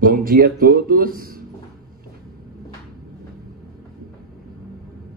Bom dia a todos.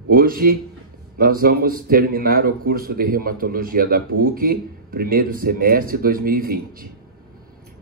Hoje nós vamos terminar o curso de reumatologia da PUC, primeiro semestre 2020.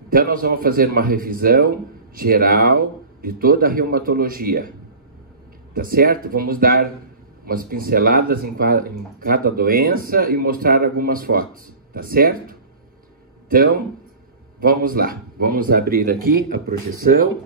Então nós vamos fazer uma revisão geral de toda a reumatologia, tá certo? Vamos dar umas pinceladas em cada doença e mostrar algumas fotos, tá certo? Então, vamos lá. Vamos abrir aqui a projeção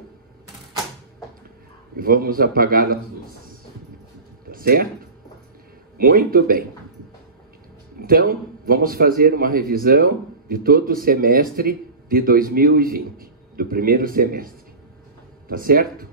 e vamos apagar as luzes, tá certo? Muito bem. Então, vamos fazer uma revisão de todo o semestre de 2020, do primeiro semestre, tá certo?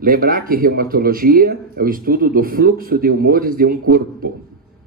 Lembrar que reumatologia é o estudo do fluxo de humores de um corpo.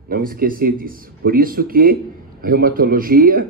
Não esquecer disso. Por isso que a reumatologia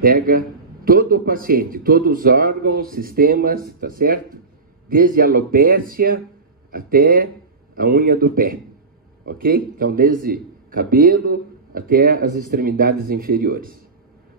pega todo o paciente, todos os órgãos, sistemas, tá certo? Desde a alopécia até a unha do pé, ok? Então, desde cabelo até as extremidades inferiores.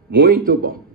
Muito bom.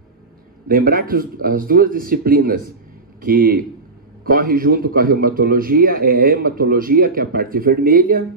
Lembrar que as duas disciplinas que correm junto com a reumatologia é a hematologia, que é a parte vermelha,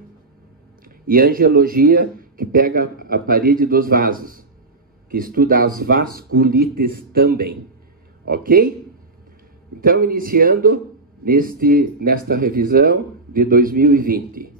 e a angiologia, que pega a parede dos vasos, que estuda as vasculites também, ok? Então, iniciando nesta revisão de 2020.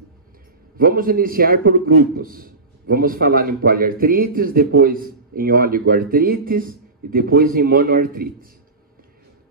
Vamos iniciar por grupos. Vamos falar em poliartrites, depois em oligoartrites e depois em monoartrites.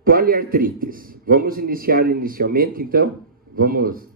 Poliartrites. Vamos iniciar inicialmente, então. Vamos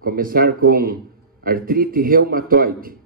começar com artrite reumatoide.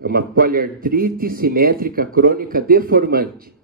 É uma poliartrite simétrica crônica deformante,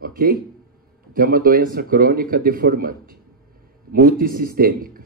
ok? Então, é uma doença crônica deformante, multissistêmica.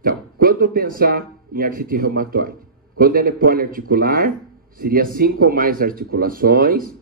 Então, quando pensar em artrite reumatoide? Quando ela é poliarticular, seria 5 ou mais articulações.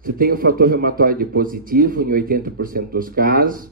Você tem o fator reumatoide positivo em 80% dos casos.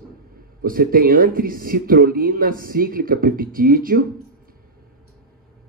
Você tem antricitrulina cíclica peptídeo.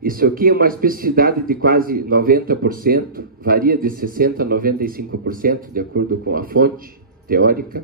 Isso aqui é uma especificidade de quase 90%, varia de 60% a 95%, de acordo com a fonte teórica.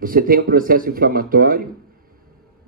Você tem o processo inflamatório,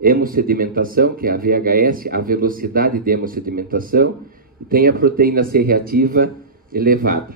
hemossedimentação, que é a VHS, a velocidade de hemossedimentação, e tem a proteína C reativa elevada.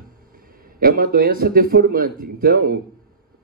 É uma doença deformante, então,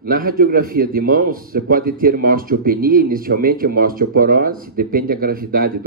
na radiografia de mãos, você pode ter uma osteopenia, inicialmente uma osteoporose, depende da gravidade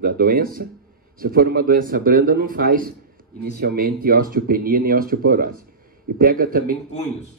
da doença. Se for uma doença branda, não faz inicialmente osteopenia nem osteoporose. E pega também punhos.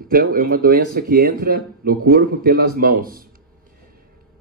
Então, é uma doença que entra no corpo pelas mãos.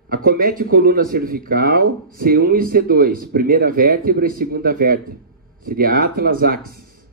Acomete coluna cervical, C1 e C2, primeira vértebra e segunda vértebra. Seria atlas axis,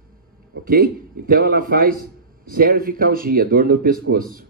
ok? Então, ela faz cervicalgia, dor no pescoço.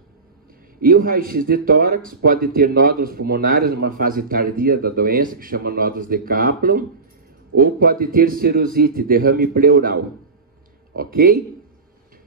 E o raio-x de tórax pode ter nódulos pulmonares numa fase tardia da doença, que chama nódulos de Kaplan, ou pode ter serosite, derrame pleural. Ok?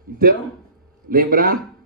Então, lembrar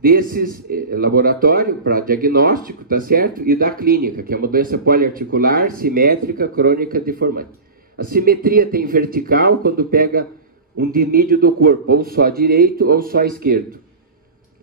desses laboratórios para diagnóstico, tá certo? E da clínica, que é uma doença poliarticular, simétrica, crônica, deformante. A simetria tem vertical quando pega um dimídio do corpo, ou só direito ou só esquerdo.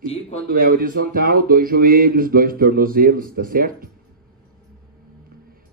E quando é horizontal, 2 joelhos, 2 tornozelos, tá certo?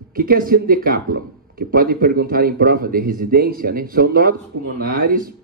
O que é síndrome de Kaplan? Que podem perguntar em prova de residência, né? São nódulos pulmonares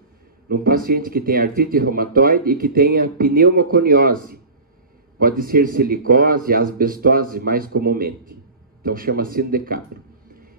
num paciente que tem artrite reumatoide e que tenha pneumoconiose. Pode ser silicose, asbestose mais comumente. Então chama síndrome de Kaplan.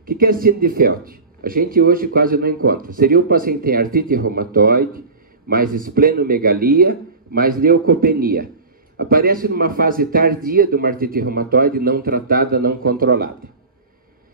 O que é síndrome de Feld? A gente hoje quase não encontra. Seria o paciente que tem artrite reumatoide, mais esplenomegalia, mais leucopenia. Aparece numa fase tardia de uma artrite reumatoide não tratada, não controlada.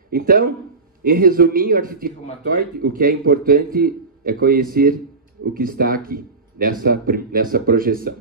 Então, em resuminho, artrite reumatoide, o que é importante é conhecer o que está aqui, nessa projeção.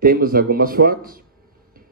Temos algumas fotos.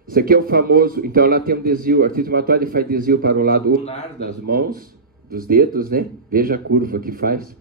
Isso aqui é o famoso, então ela tem um desvio, a artrite reumatoide faz desvio para o lado ulnar das mãos, dos dedos, né? Veja a curva que faz.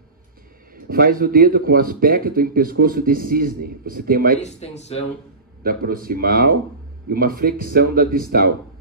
Faz o dedo com aspecto em pescoço de cisne. Você tem uma extensão da proximal e uma flexão da distal.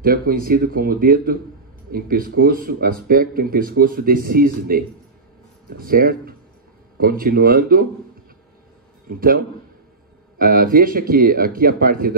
Então é conhecido como dedo em pescoço, aspecto em pescoço de cisne. Tá certo? Continuando. Então, veja que aqui a parte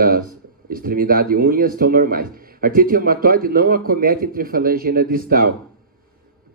extremidade e unha estão normais. Artrite reumatoide não acomete interfalangiana distal.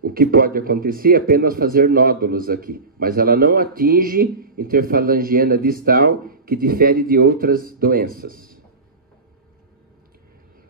O que pode acontecer é apenas fazer nódulos aqui, mas ela não atinge interfalangiana distal, que difere de outras doenças.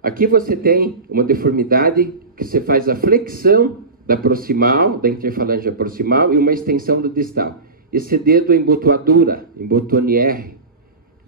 Aqui você tem uma deformidade que você faz a flexão da proximal, da interfalange proximal, e uma extensão da distal. Esse dedo em botoadura, em botoniere.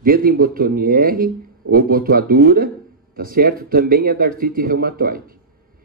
Dedo em botoniere ou botoadura, tá certo? Também é da artrite reumatoide.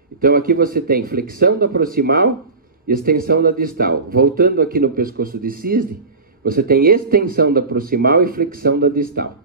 Então aqui você tem flexão da proximal e extensão da distal. Voltando aqui no pescoço de cisne, você tem extensão da proximal e flexão da distal.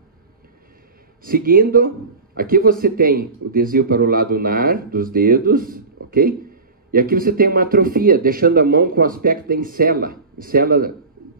Seguindo, aqui você tem o desvio para o lado lunar dos dedos, ok? E aqui você tem uma atrofia, deixando a mão com aspecto de encela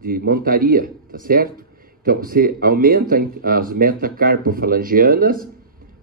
de montaria, tá certo? Então você aumenta as metacarpofalangianas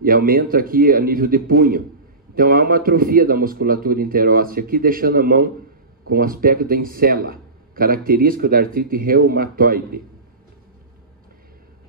e aumenta aqui a nível de punho. Então há uma atrofia da musculatura interóssea aqui, deixando a mão com aspecto de encela, característico da artrite reumatoide.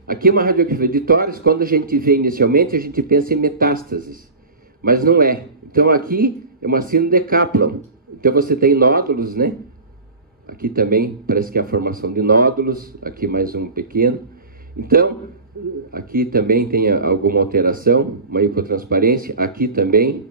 Aqui uma radiografia de tórax, quando a gente vê inicialmente, a gente pensa em metástases, mas não é. Então aqui é uma síndrome de Kaplan. Então você tem nódulos, né? Aqui também parece que é a formação de nódulos, aqui mais um pequeno. Então, aqui também tem alguma alteração, uma hipotransparência, aqui também.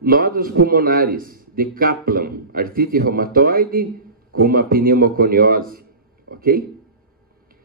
Nódulos pulmonares de Kaplan, artrite reumatoide com uma pneumoconiose, ok?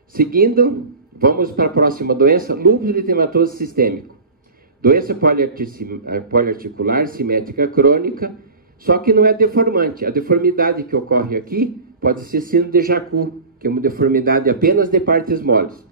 Seguindo, vamos para a próxima doença, lúpus eritematoso sistêmico. Doença poliarticular simétrica crônica, só que não é deformante. A deformidade que ocorre aqui pode ser síndrome de Charcot, que é uma deformidade apenas de partes moles.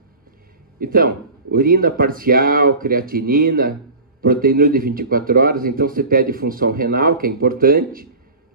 Então, urina parcial, creatinina, proteinúria de 24 horas, então você pede função renal, que é importante,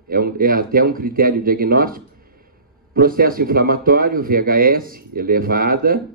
é até um critério diagnóstico. Processo inflamatório, VHS elevada.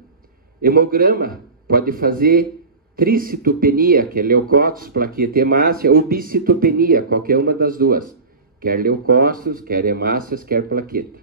Hemograma, pode fazer tricitopenia, que é leucócitos, plaqueta hemácia, ou bicitopenia, qualquer uma das duas. Quer leucócitos, quer hemácias, quer plaqueta.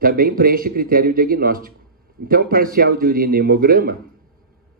Também preenche critério diagnóstico. Então, parcial de urina e hemograma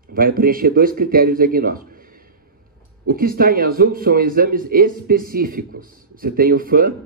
vai preencher 2 critérios diagnósticos. O que está em azul são exames específicos. Você tem o FAM,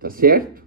tá certo?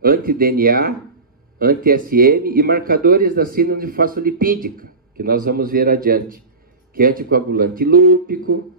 Anti-DNA, anti-SM e marcadores da síndrome fosfolipídica, que nós vamos ver adiante, que é anticoagulante lúpico,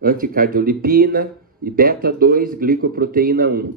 anticardiolipina e beta-2 glicoproteína 1.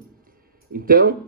Então,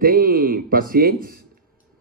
tem pacientes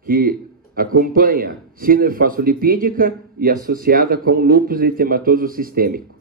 que acompanham síndrome fosfolipídica e associada com lúpus eritematoso sistêmico,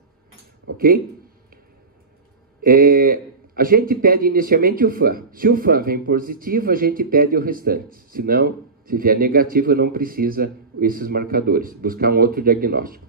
ok? A gente pede inicialmente o FAM. Se o FAM vem positivo, a gente pede o restante. Se não, se vier negativo, não precisa esses marcadores. Buscar um outro diagnóstico.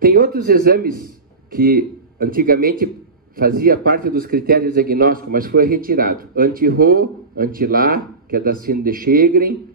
Tem outros exames que antigamente fazia parte dos critérios diagnósticos, mas foi retirado. Anti-RO, anti-LA, que é da síndrome de Sjögren,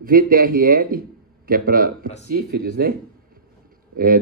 VDRL, que é para sífilis, né?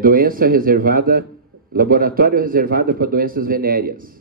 Doença reservada, laboratório reservado para doenças venéreas.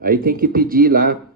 Aí tem que pedir lá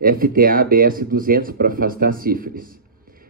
FTA BS200 para afastar a sífilis.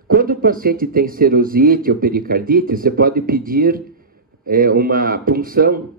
Quando o paciente tem serosite ou pericardite, você pode pedir uma punção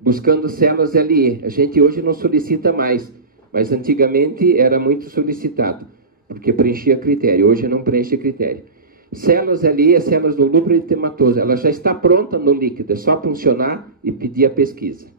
buscando células LE. A gente hoje não solicita mais, mas antigamente era muito solicitado, porque preenchia critério. Hoje não preenche critério. Células LE, células do lúpulo eritematoso, ela já está pronta no líquido, é só funcionar e pedir a pesquisa.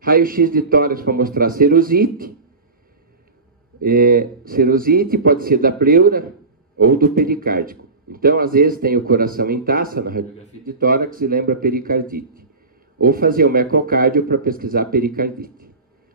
Raio-X de tórax para mostrar serosite. Serosite pode ser da pleura ou do pericárdico. Então, às vezes, tem o coração em taça na radiografia de tórax e lembra pericardite. Ou fazer um ecocárdio para pesquisar pericardite.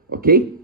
Ok?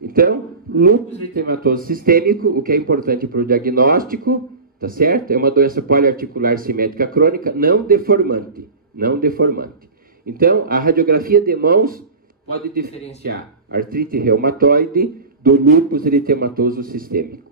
Então, lúpus eritematoso sistêmico, o que é importante para o diagnóstico, tá certo? É uma doença poliarticular simétrica crônica não deformante. Não deformante. Então, a radiografia de mãos pode diferenciar artrite reumatoide do lúpus eritematoso sistêmico.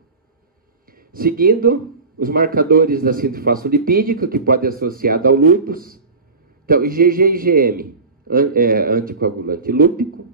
Seguindo, os marcadores da síndrome fosfolipídica, que pode ser associada ao lúpus. Então, IgG e IgM, anticoagulante lúpico,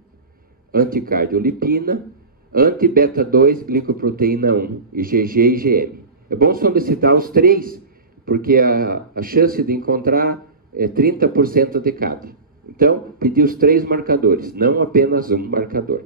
anticardiolipina, anti-beta-2 glicoproteína 1, IgG e IgM. É bom solicitar os 3 porque a chance de encontrar é 30% de cada. Então, pedi os 3 marcadores, não apenas um marcador.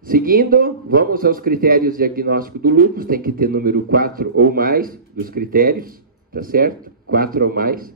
Seguindo, vamos aos critérios diagnósticos do lúpus, tem que ter número 4 ou mais dos critérios, tá certo? 4 ou mais.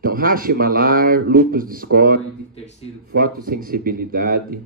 Então, racha malar, lúpus discoide, terceiro, fotossensibilidade,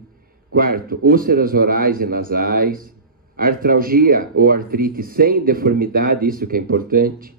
quarto, úlceras orais e nasais, artralgia ou artrite sem deformidade, isso que é importante,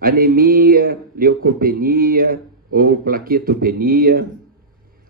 anemia, leucopenia ou plaquetopenia,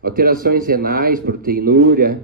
alterações renais, proteinúria,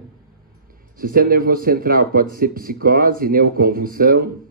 sistema nervoso central pode ser psicose, neoconvulsão,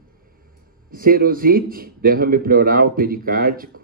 serosite, derrame pleural pericárdico,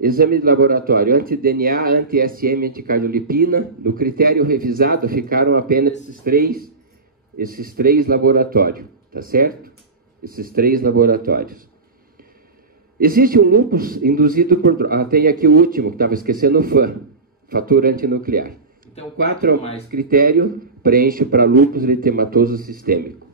exame de laboratório, anti-DNA, anti-SM, anticardiolipina. No critério revisado ficaram apenas esses três laboratórios, tá certo? Esses 3 laboratórios. Existe um lúpus induzido por... tem aqui o último, que estava esquecendo, o FAN, fator antinuclear. Então, 4 ou mais critério preenche para lúpus eritematoso sistêmico,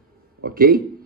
ok?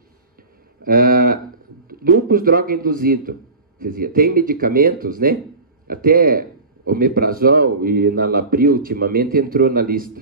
Lúpus droga induzido. Quer dizer, tem medicamentos, né? Até omeprazol e nalapril ultimamente entrou na lista.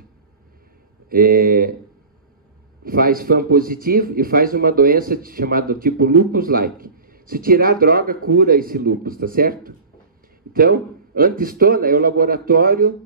Faz FAM positivo e faz uma doença chamada tipo lupus-like. Se tirar a droga, cura esse lúpus, tá certo? Então, antistona é o laboratório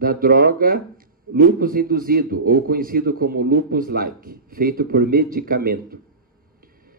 da droga lúpus induzido, ou conhecido como lupus-like, feito por medicamento.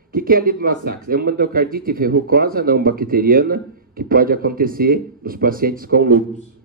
O que é a Liebmann-Sachs? É uma endocardite verrucosa não bacteriana que pode acontecer nos pacientes com lúpus.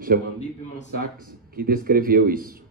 Chama Liebmann-Sachs que descreveu isso.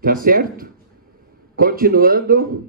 Tá certo? Continuando,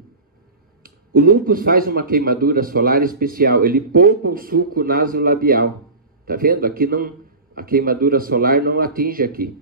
o lúpus faz uma queimadura solar especial. Ele poupa o sulco nasolabial. Tá vendo? Aqui não, a queimadura solar não atinge aqui.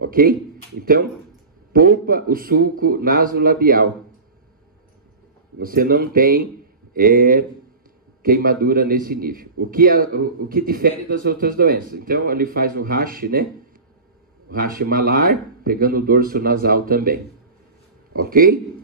Ok? Então, poupa o sulco nasolabial. Você não tem queimadura nesse nível. O que difere das outras doenças? Então, ele faz o rash, né? O rash malar, pegando o dorso nasal também. Ok?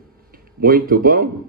Muito bom.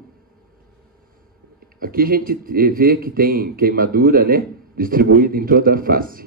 Aqui a gente vê que tem queimadura, né? Distribuída em toda a face.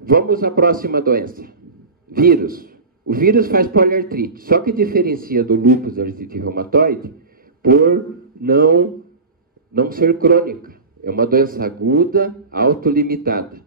Vamos à próxima doença. Vírus. O vírus faz poliartrite, só que diferencia do lúpus da artrite reumatoide por não ser crônica. É uma doença aguda, autolimitada.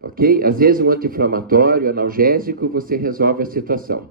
Ok? Às vezes um anti-inflamatório, analgésico, você resolve a situação.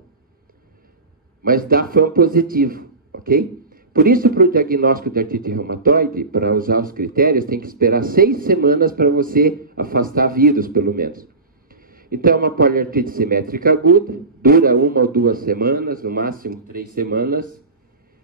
Mas dá FAM positivo, ok? Por isso, para o diagnóstico de artrite reumatoide, para usar os critérios, tem que esperar 6 semanas para você afastar vírus, pelo menos. Então, é uma poliartrite simétrica aguda, dura 1 ou 2 semanas, no máximo 3 semanas.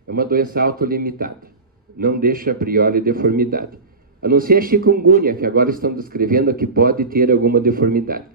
É uma doença autolimitada, não deixa a priori deformidade. A não ser a chikungunya, que agora estão descrevendo que pode ter alguma deformidade.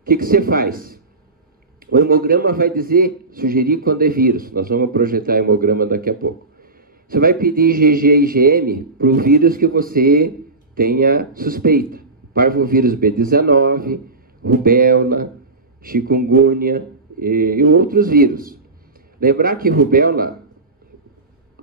O que você faz? O hemograma vai sugerir quando é vírus. Nós vamos projetar o hemograma daqui a pouco. Você vai pedir IgG e IgM para o vírus que você tenha suspeita. Parvovírus B19, rubéola, chikungunya e outros vírus. Lembrar que rubéola,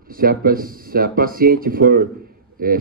se a paciente for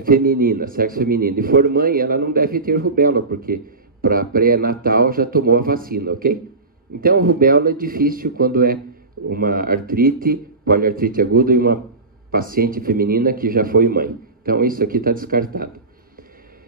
feminina, sexo feminino, e for mãe, ela não deve ter rubéola, porque para pré-natal já tomou a vacina, ok? Então, rubéola é difícil quando é uma artrite, poliartrite aguda e uma paciente feminina que já foi mãe. Então, isso aqui está descartado.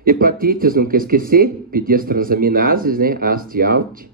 Hepatites, nunca esquecer, pedir as transaminases, né? AST e ALT.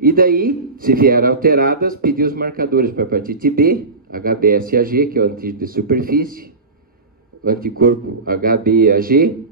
E daí, se vier alteradas, pedir os marcadores para hepatite B, HBsAg, que é o antígeno de superfície, anticorpo HBeAg,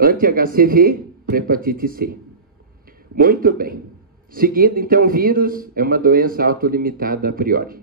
anti-HCV para hepatite C. Muito bem. Seguindo, então, vírus é uma doença autolimitada a priori.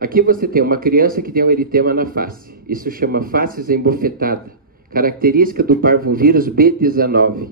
Aqui você tem uma criança que tem um eritema na face. Isso chama face embofetada. Característica do parvovírus B19.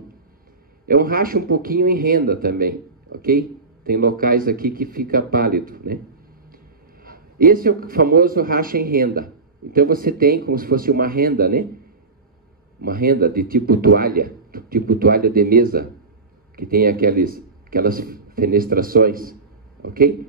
É um racho um pouquinho em renda também, ok? Tem locais aqui que fica pálido, né? Esse é o famoso racho em renda. Então você tem como se fosse uma renda, né? Uma renda de tipo toalha de mesa, que tem aquelas fenestrações, ok?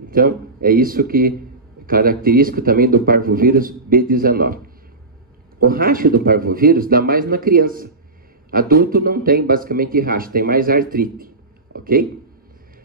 Então, é isso que característico também do parvovírus B19. O racho do parvovírus dá mais na criança. Adulto não tem basicamente racho, tem mais artrite, ok?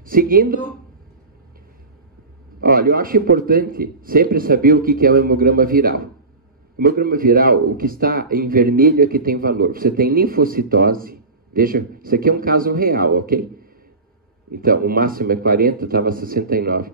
Seguindo, olha, eu acho importante sempre saber o que é o hemograma viral. O hemograma viral, o que está em vermelho é que tem valor. Você tem linfocitose, veja, isso aqui é um caso real, ok? Então, o máximo é 40, estava 69.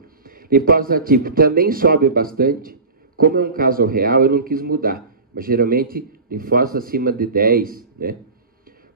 Linfose atípico também sobe bastante. Como é um caso real, eu não quis mudar. Mas geralmente, linfócito acima de 10, né?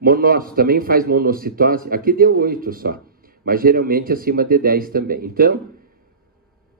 Monócito também faz monocitose. Aqui deu 8 só. Mas geralmente acima de 10 também. Então,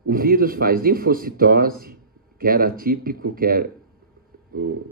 o vírus faz linfocitose, quer atípico, quer o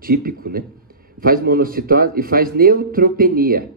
típico, né? Faz monocitose e faz neutropenia.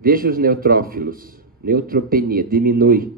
Veja os neutrófilos. Neutropenia, diminui.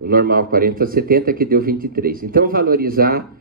O normal 40 a 70, que deu 23. Então, valorizar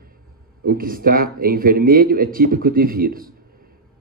o que está em vermelho é típico de vírus.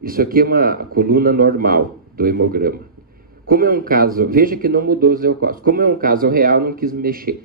Isso aqui é uma coluna normal do hemograma. Como é um caso, veja que não mudou os leucócitos. Como é um caso real, não quis mexer.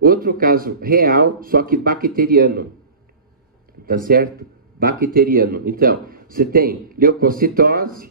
Outro caso real, só que bacteriano. Tá certo? Bacteriano. Então, você tem leucocitose,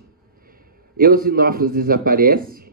eosinófilos desaparece.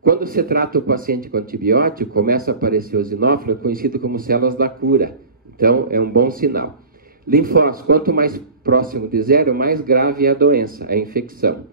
Quando você trata o paciente com antibiótico, começa a aparecer eosinófilo, é conhecido como células da cura. Então, é um bom sinal. Linfócito, quanto mais próximo de zero, mais grave é a doença, a infecção.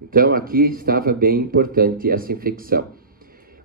Então, aqui estava bem importante essa infecção.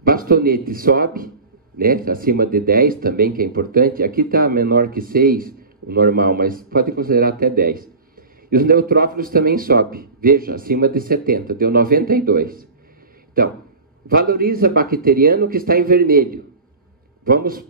Bastonete sobe, né, acima de 10 também, que é importante. Aqui está menor que 6, o normal, mas pode considerar até 10. E os neutrófilos também sobem. Veja, acima de 70, deu 92. Então, valoriza bacteriano que está em vermelho. Vamos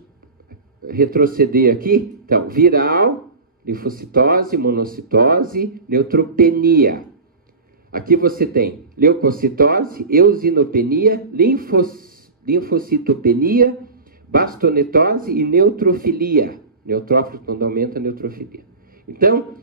retroceder aqui. Então, viral, linfocitose, monocitose, neutropenia. Aqui você tem leucocitose, eosinopenia, linfocitopenia, bastonetose e neutrofilia. Neutrófilo, quando aumenta a neutrofilia. Então,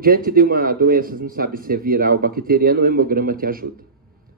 diante de uma doença, não sabe se é viral ou bacteriana, o hemograma te ajuda.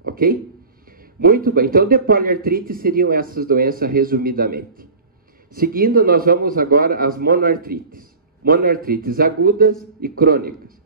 Ok? Muito bem. Então, de poliartrite seriam essas doenças resumidamente. Seguindo, nós vamos agora às monoartrites. Monoartrites agudas e crônicas.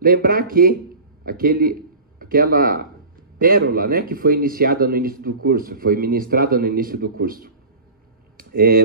Lembrar que aquela pérola, né, que foi iniciada no início do curso, foi ministrada no início do curso.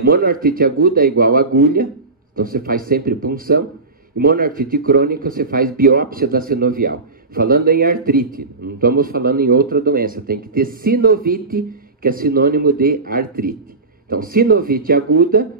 Monoartrite aguda é igual a agulha, então você faz sempre punção. E monoartrite crônica você faz biópsia da sinovial. Falando em artrite, não estamos falando em outra doença, tem que ter sinovite, que é sinônimo de artrite. Então, sinovite aguda,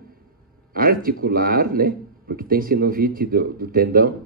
articular, né? Porque tem sinovite do tendão,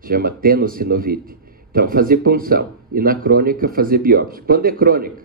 chama tenossinovite. Então, fazer punção. E na crônica, fazer biópsia. Quando é crônica?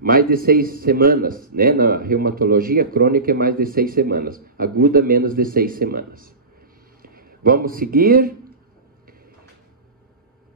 Mais de 6 semanas, né? Na reumatologia, crônica é mais de 6 semanas. Aguda, menos de 6 semanas. Vamos seguir.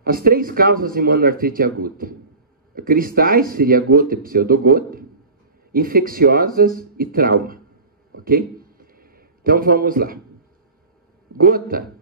As 3 causas de monoartrite aguda. Cristais, seria gota e pseudogota. Infecciosas e trauma. Ok? Então, vamos lá. Gota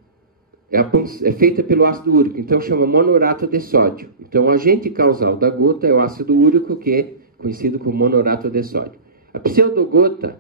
é feita pelo ácido úrico, então chama monourato de sódio. Então, o agente causal da gota é o ácido úrico, que é conhecido como monourato de sódio. A pseudogota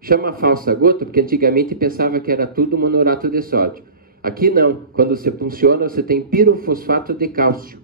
chama falsa gota, porque antigamente pensava que era tudo monourato de sódio. Aqui não. Quando você funciona, você tem pirofosfato de cálcio.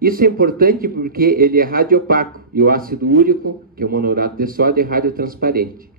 Isso é importante porque ele é radiopaco, e o ácido úrico, que é o monourato de sódio, é radiotransparente.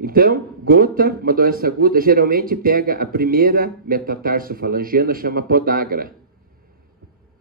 Então, gota, uma doença aguda, geralmente pega a primeira metatarsofalangiana, chama podagra.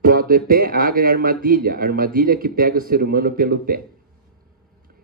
Podo é pé, agra é armadilha, armadilha que pega o ser humano pelo pé.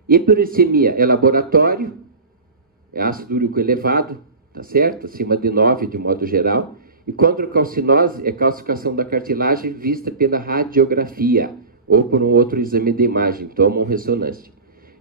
Hiperuricemia é laboratório, é ácido úrico elevado, tá certo? Acima de 9, de modo geral. E condrocalcinose é calcificação da cartilagem vista pela radiografia ou por um outro exame de imagem, tomam ressonância.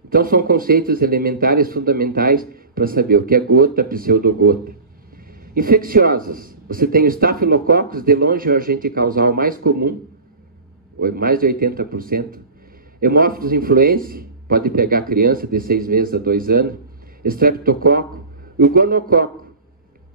Então, são conceitos elementares fundamentais para saber o que é gota, pseudogota. Infecciosas. Você tem o estafilococcus, de longe é o agente causal mais comum, mais de 80%. Hemófilos influenzae, pode pegar criança de 6 meses a 2 anos. Streptococo. E o gonococo.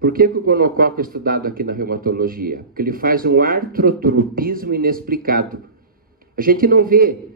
Por que o gonococo é estudado aqui na reumatologia? Porque ele faz um artrotropismo inexplicado. A gente não vê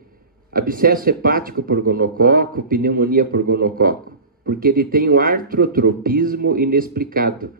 abscesso hepático por gonococo, pneumonia por gonococo. porque ele tem um artrotropismo inexplicado.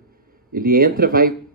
Ele entra,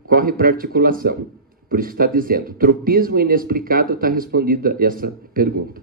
corre para a articulação. Por isso que está dizendo, tropismo inexplicado, está respondida essa pergunta.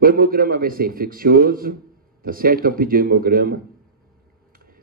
O hemograma vai ser infeccioso, tá certo? Então, pedir o hemograma.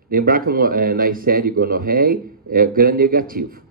Lembrar que na Neisseria gonorreia é gram negativo.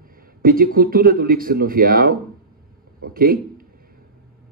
Pedir cultura do líquido sinovial, ok?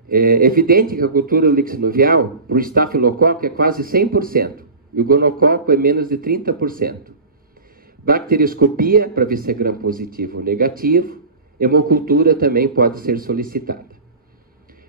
É evidente que a cultura do líquido sinovial, para o estafilococo, é quase 100%. E o gonococo é menos de 30%. Bacterioscopia, para ver se é gram positivo ou negativo. Hemocultura também pode ser solicitada.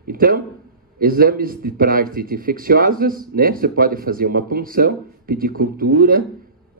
Então, exames para artrite infecciosas, né? Você pode fazer uma punção, pedir cultura,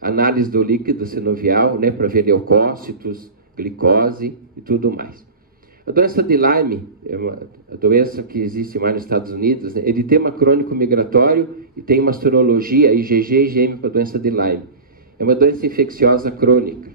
análise do líquido sinovial, né? Para ver leucócitos, glicose e tudo mais. A doença de Lyme é uma doença que existe mais nos Estados Unidos, né? Eritema crônico migratório e tem uma sorologia IgG e IgM para a doença de Lyme. É uma doença infecciosa crônica,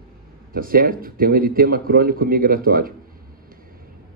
tá certo? Tem um eritema crônico migratório.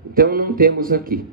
Então, não temos aqui.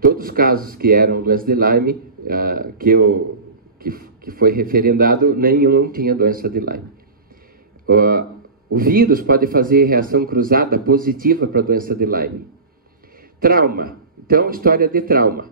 Todos os casos que eram doença de Lyme, que foi referendado, nenhum tinha doença de Lyme. O vírus pode fazer reação cruzada positiva para a doença de Lyme. Trauma. Então, história de trauma.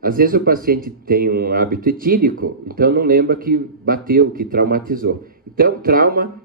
Às vezes o paciente tem um hábito etílico, então não lembra que bateu, que traumatizou. Então, trauma,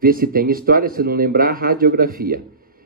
vê se tem história, se não lembrar, radiografia.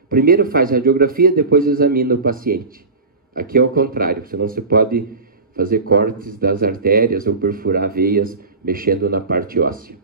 Primeiro faz radiografia, depois examina o paciente. Aqui é o contrário, senão você pode fazer cortes das artérias ou perfurar veias mexendo na parte óssea.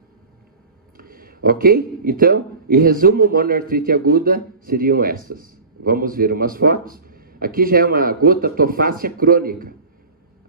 Ok? Então, em resumo, monoartrite aguda seriam essas. Vamos ver umas fotos. Aqui já é uma gota tofácea crônica.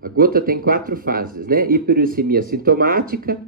A gota tem 4 fases, né? Hiperuricemia sintomática,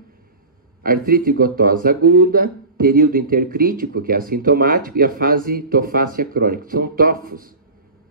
artrite gotosa aguda, período intercrítico, que é assintomático, e a fase tofácea crônica. São tofos,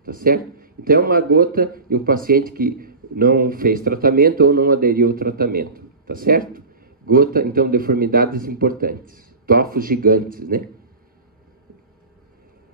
tá certo? Então, é uma gota e um paciente que não fez tratamento ou não aderiu ao tratamento, tá certo? Gota, então, deformidades importantes. Tofos gigantes, né?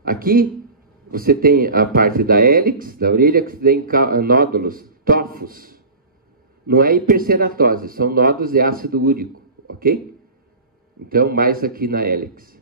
Aqui, você tem a parte da hélix, da orelha, que tem nódulos, tofos. Não é hiperceratose, são nódulos de ácido úrico, ok? Então, mais aqui na hélix.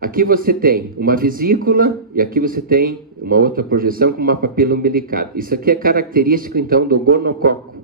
Aqui você tem uma vesícula e aqui você tem uma outra projeção com uma papila umbilical. Isso aqui é característico, então, do gonococo.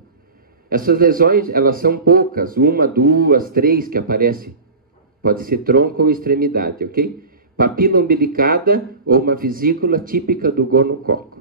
Essas lesões, elas são poucas, 1, 2, 3 que aparecem. Pode ser tronco ou extremidade, ok? Papila umbilicada ou uma vesícula típica do gonococo.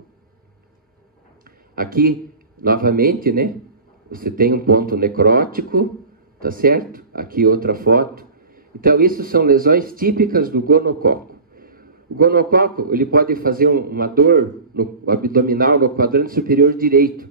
Aqui, novamente, né? Você tem um ponto necrótico, tá certo? Aqui outra foto. Então, isso são lesões típicas do gonococo. O gonococo, ele pode fazer uma dor no abdominal, no quadrante superior direito.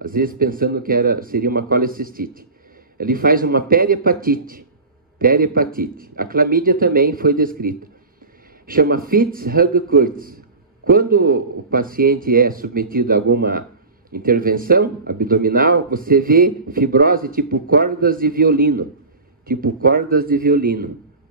Às vezes pensando que seria uma colecistite. Ele faz uma periapatite. A clamídia também foi descrita. Chama Fitz-Hugh-Curtis. Quando o paciente é submetido a alguma intervenção abdominal, você vê fibrose tipo cordas de violino.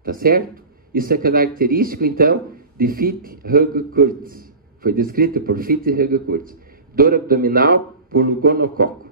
Tá certo? Isso é característico, então, de Fitz-Hugh-Curtis. Foi descrito por Fitz-Hugh-Curtis. Dor abdominal por gonococo.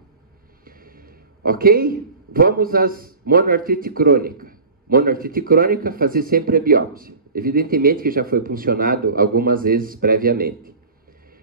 Ok? Vamos às monoartrite crônica. Monoartrite crônica, fazer sempre a biópsia. Evidentemente que já foi puncionado algumas vezes previamente.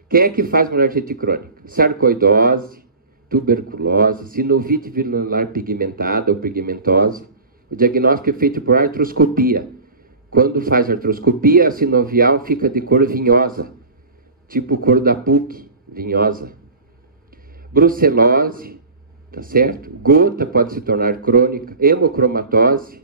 Quem é que faz monoartrite crônica? Sarcoidose, tuberculose, sinovite virular pigmentada ou pigmentose. O diagnóstico é feito por artroscopia. Quando faz artroscopia, a sinovial fica de cor vinhosa, tipo cor da PUC, vinhosa. Brucelose, tá certo? Gota pode se tornar crônica. Hemocromatose,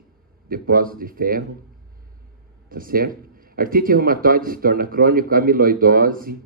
depósito de ferro, tá certo? Artrite reumatoide se torna crônico. Amiloidose,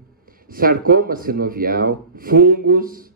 sarcoma sinovial, fungos,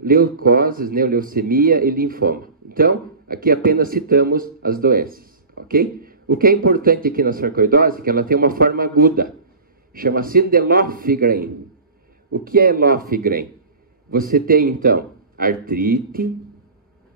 leucoses, leucemia e linfoma. Então, aqui apenas citamos as doenças, ok? O que é importante aqui na sarcoidose é que ela tem uma forma aguda. Chama-se de Lofgren. O que é Lofgren? Você tem, então, artrite,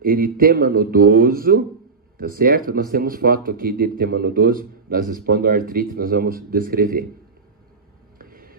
eritema nodoso, tá certo? Nós temos foto aqui de eritema nodoso, nós expondo a artrite, nós vamos descrever.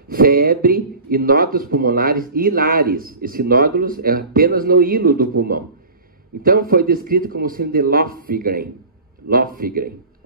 Febre e nódulos pulmonares hilares. Esse nódulos é apenas no hilo do pulmão. Então, foi descrito como sendo de Löfgren,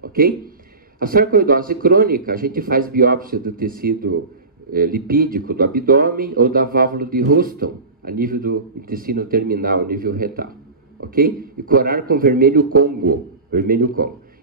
ok? A sarcoidose crônica, a gente faz biópsia do tecido lipídico do abdômen ou da válvula de Houston, a nível do intestino terminal, nível retal, ok? E curar com vermelho Congo.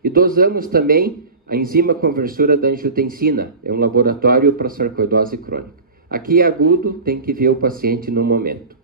E dosamos também a enzima conversora da angiotensina, é um laboratório para sarcoidose crônica. Aqui é agudo, tem que ver o paciente no momento.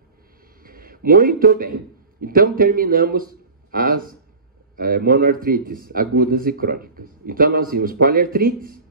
Muito bem, então terminamos as monoartrites agudas e crônicas. Então nós vimos poliartrites,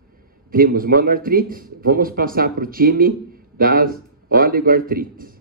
vimos monoartrites, vamos passar para o time das oligoartrites.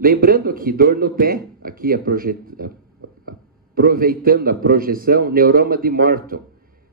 Lembrando aqui, dor no pé, aqui aproveitando a projeção, neuroma de Morton,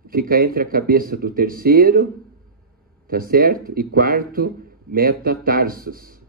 fica entre a cabeça do terceiro, tá certo? E quarto, metatarsus.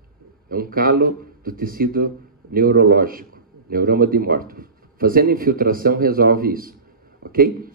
É um calo do tecido neurológico, neuroma de Morton. Fazendo infiltração resolve isso, ok?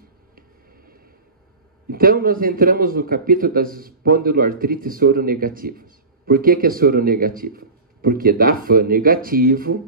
Então, nós entramos no capítulo das espondiloartrites soronegativas. Por que é soronegativa? Porque dá FAN negativo,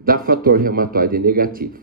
dá fator reumatoide negativo.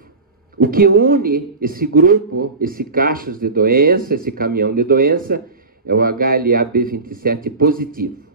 O que une esse grupo, esse cachos de doença, esse caminhão de doença, é o HLA-B27 positivo.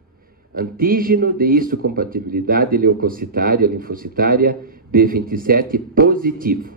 Antígeno de histocompatibilidade leucocitária, linfocitária, B27 positivo.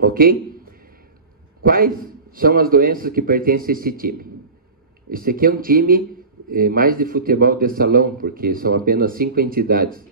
Ok? Quais são as doenças que pertencem a esse time? Esse aqui é um time mais de futebol de salão, porque são apenas 5 entidades.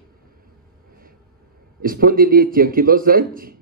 Espondilite anquilosante,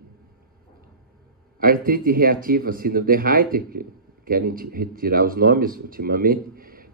artrite reativa síndrome de Reiter, que querem retirar os nomes ultimamente,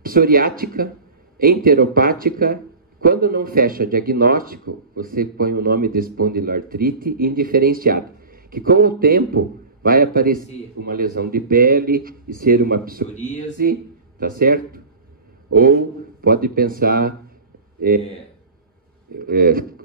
psoriática, enteropática. Quando não fecha diagnóstico, você põe o nome de espondiloartrite indiferenciada, que com o tempo vai aparecer uma lesão de pele e ser uma psoríase, tá certo? Ou pode pensar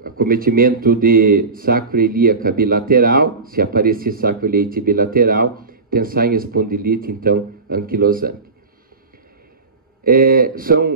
acometimento de sacroiliaca bilateral, se aparecer sacroiliite bilateral, pensar em espondilite, então, anquilosante.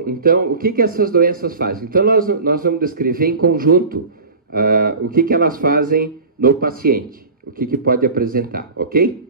Então, o que essas doenças fazem? Então, nós vamos descrever em conjunto o que elas fazem no paciente, o que pode apresentar, ok?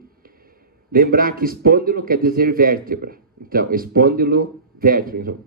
Lembrar que espôndilo quer dizer vértebra. Então, espôndilo, vértebra. Então,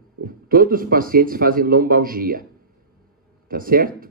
todos os pacientes fazem lombalgia, tá certo?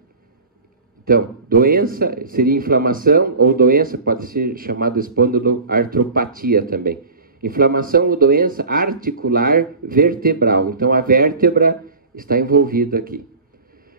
Então, doença seria inflamação, ou doença pode ser chamada espondiloartropatia também. Inflamação ou doença articular vertebral. Então, a vértebra está envolvida aqui.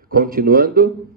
Continuando.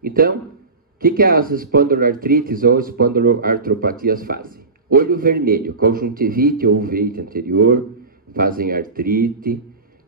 Então, o que as espondiloartrites ou espondiloartropatias fazem? Olho vermelho, conjuntivite ou uveite anterior, fazem artrite,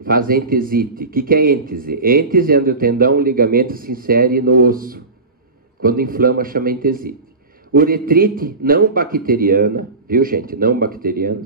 fazem entesite. O que é êntese? Êntese é onde o tendão, o ligamento se insere no osso. Quando inflama, chama entesite. Uretrite não bacteriana, viu gente? Não bacteriana.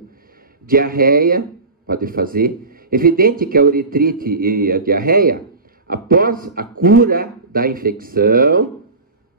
Diarreia, pode fazer. Evidente que a uretrite e a diarreia, após a cura da infecção,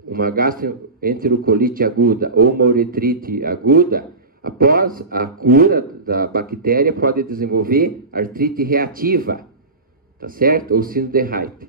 uma gastroenterocolite aguda ou uma uretrite aguda, após a cura da bactéria, pode desenvolver artrite reativa, tá certo? Ou síndrome de Reiter.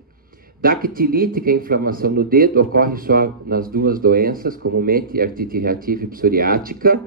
Dactilite, que é a inflamação no dedo, ocorre só nas duas doenças, comumente artrite reativa e psoriática.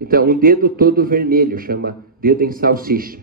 Então, um dedo todo vermelho, chama dedo em salsicha.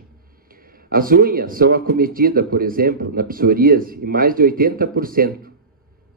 As unhas são acometidas, por exemplo, na psoríase, em mais de 80%,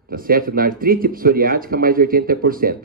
tá certo? Na artrite psoriática, mais de 80%.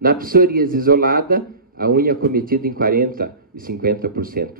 Na psoríase isolada, a unha acometida em 40% e 50%.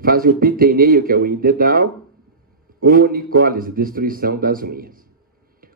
Fazem o piteneio, que é o unha dedal, ou nicólise, destruição das unhas.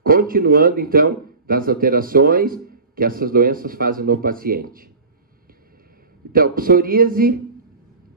Continuando, então, das alterações que essas doenças fazem no paciente. Então, psoríase,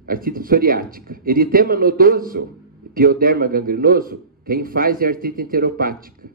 artrite psoriática. Eritema nodoso, pioderma gangrenoso, quem faz é artrite enteropática.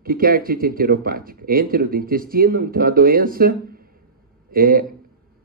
O que é artrite enteropática? Entero do intestino, então a doença é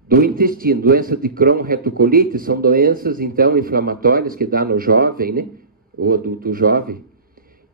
do intestino. Doença de Crohn, retocolite, são doenças, então, inflamatórias que dá no jovem, né? Ou adulto jovem,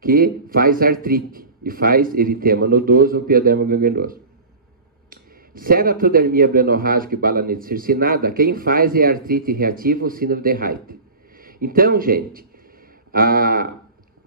que faz artrite e faz eritema nodoso ou pioderma gangrenoso. Ceratodermia blenorrágica e balanite circinada, quem faz é artrite reativa ou síndrome de Reiter. Então, gente,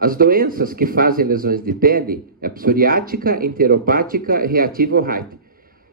As doenças que fazem lesões de pele é psoriática, enteropática, reativa ou Raynaud.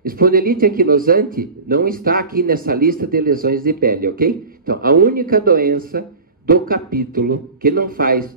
Espondilite anquilosante não está aqui nessa lista de lesões de pele, ok? Então, a única doença do capítulo que não faz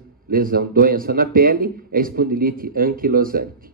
doença na pele é espondilite anquilosante.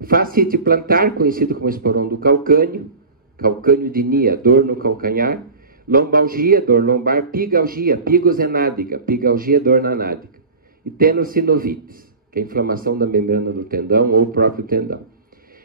Fascite plantar, conhecido como esporão do calcânio, calcâniodynia, dor no calcanhar, lombalgia, dor lombar, pigalgia, pigosenádica, pigalgia, dor na nádica, e tenossinovites, que é a inflamação da membrana do tendão ou o próprio tendão.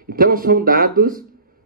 Então, são dados,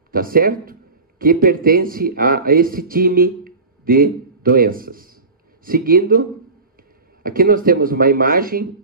tá certo? Que pertence a esse time de doenças. Seguindo, aqui nós temos uma imagem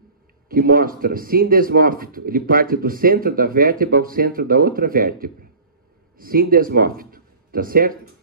que mostra sindesmófito. Ele parte do centro da vértebra ao centro da outra vértebra. Sindesmófito, tá certo?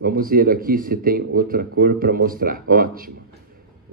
Vamos ver aqui se tem outra cor para mostrar. Ótimo.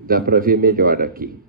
Dá para ver melhor aqui.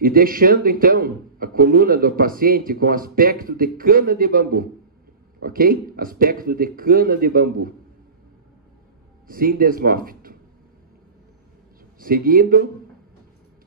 E deixando, então, a coluna do paciente com aspecto de cana de bambu. Ok? Aspecto de cana de bambu. Sindesmófito. Seguindo,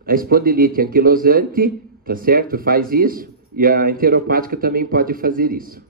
a espondilite anquilosante, tá certo? Faz isso. E a enteropática também pode fazer isso.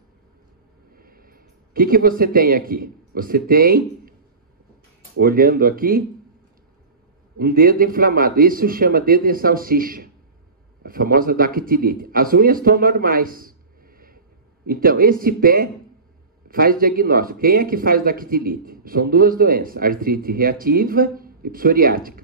O que você tem aqui? Você tem, olhando aqui, um dedo inflamado. Isso chama dedo em salsicha. A famosa dactilite. As unhas estão normais. Então, esse pé faz diagnóstico. Quem é que faz dactilite? São duas doenças, artrite reativa e psoriática.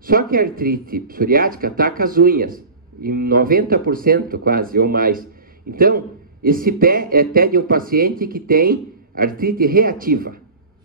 Só que a artrite psoriática ataca as unhas, em 90% quase, ou mais. Então, esse pé é até de um paciente que tem artrite reativa.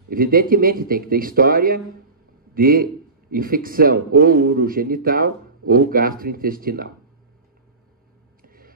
Evidentemente, tem que ter história de infecção, ou urogenital, ou gastrointestinal.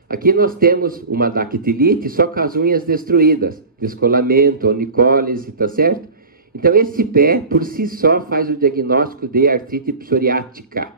Aqui nós temos uma dactilite só com as unhas destruídas, descolamento, onicólise, tá certo? Então esse pé por si só faz o diagnóstico de artrite psoriática,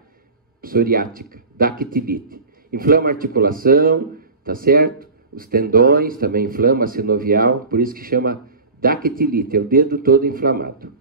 dactilite. Inflama a articulação, tá certo? Os tendões também inflama a sinovial, por isso que chama dactilite, é o dedo todo inflamado.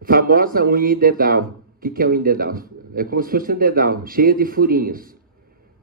Famosa unha em dedal. O que é unha em dedal? É como se fosse um dedal, cheio de furinhos.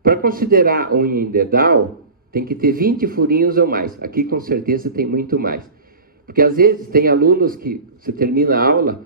Para considerar unha em dedal, tem que ter 20 furinhos ou mais. Aqui, com certeza, tem muito mais. Porque, às vezes, tem alunos que, você termina a aula,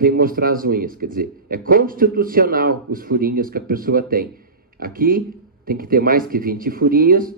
vem mostrar as unhas. Quer dizer, é constitucional os furinhos que a pessoa tem. Aqui, tem que ter mais que 20 furinhos.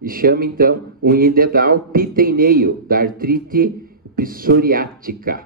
E chama, então, unha em dedal piteineio, da artrite psoriática.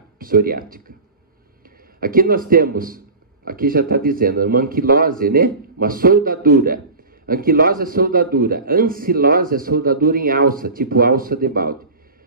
Aqui nós temos, aqui já está dizendo, uma anquilose, né? Uma soldadura. Anquilose é soldadura. Ancilose é soldadura em alça, tipo alça de balde.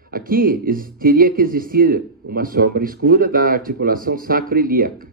Aqui teria que existir uma sombra escura da articulação sacroiliaca.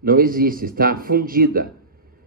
Não existe, está fundida.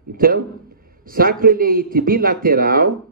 Então, sacroileite bilateral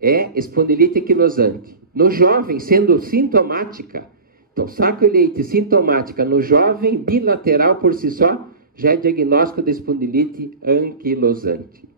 é espondilite anquilosante. No jovem, sendo sintomática, então sacroileite sintomática no jovem, bilateral por si só, já é diagnóstico de espondilite anquilosante.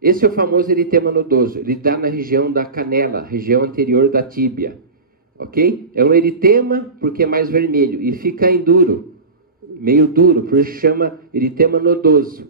Esse é o famoso eritema nodoso. Ele dá na região da canela, região anterior da tíbia. Ok? É um eritema porque é mais vermelho e fica enduro, meio duro, por isso chama eritema nodoso.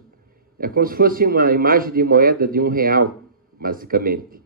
É como se fosse uma imagem de moeda de R$1, basicamente.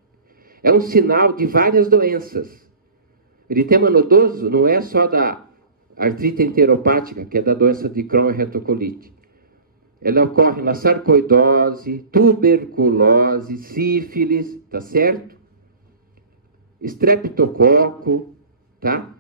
É um sinal de várias doenças. Eritema nodoso não é só da artrite enteropática, que é da doença de Crohn e retocolite. Ela ocorre na sarcoidose, tuberculose, sífilis, tá certo? Estreptococo, tá?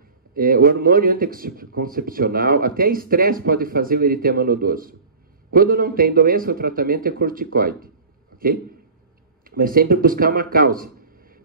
Hormônio anticoncepcional, até estresse pode fazer o eritema nodoso. Quando não tem doença, o tratamento é corticoide, ok? Mas sempre buscar uma causa.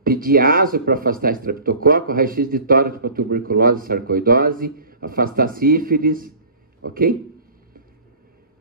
Pedir ASO para afastar estreptococo, raio-x de tórax para tuberculose, sarcoidose, afastar sífilis, ok?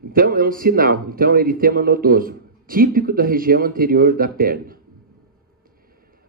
Então, é um sinal. Então, eritema nodoso, típico da região anterior da perna.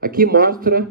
Aqui mostra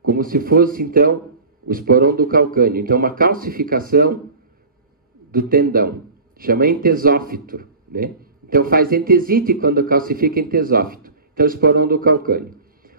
como se fosse, então, o esporão do calcânio. Então, uma calcificação do tendão. Chama entesófito, né? Então, faz entesite quando calcifica entesófito. Então, esporão do calcânio.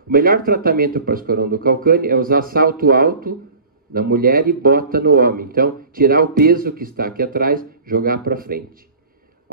O melhor tratamento para o esporão do calcânio é usar salto alto na mulher e bota no homem. Então, tirar o peso que está aqui atrás, jogar para frente.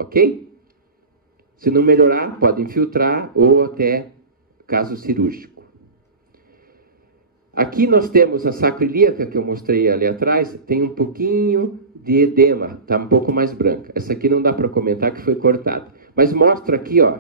ok? Se não melhorar, pode infiltrar ou até caso cirúrgico. Aqui nós temos a sacroiliaca, que eu mostrei ali atrás, tem um pouquinho de edema, está um pouco mais branca. Essa aqui não dá para comentar que foi cortada. Mas mostra aqui, ó,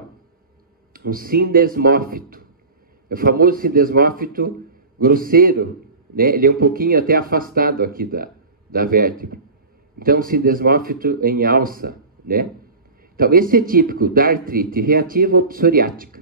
um sindesmófito. É o famoso sindesmófito grosseiro, né? Ele é um pouquinho até afastado aqui da vértebra. Então, sindesmófito em alça, né? Então, esse é típico da artrite reativa ou psoriática.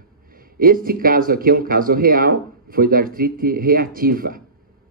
Este caso aqui é um caso real, foi da artrite reativa,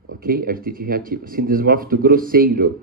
ok? Artrite reativa. Sindesmófito grosseiro,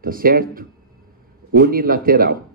tá certo? Unilateral.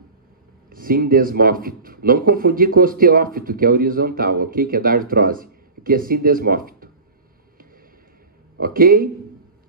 Sindesmófito. Não confundir com osteófito, que é horizontal, ok? Que é da artrose. Aqui é sindesmófito. Ok?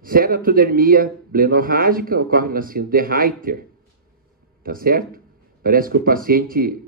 Ceratodermia blenorrágica ocorre na síndrome de Reiter, tá certo? Parece que o paciente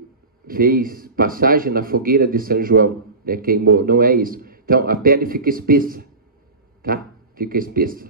fez passagem na fogueira de São João, né? Queimou. Não é isso. Então, a pele fica espessa, tá? Fica espessa.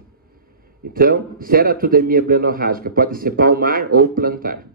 Então, ceratodermia blenorrágica pode ser palmar ou plantar.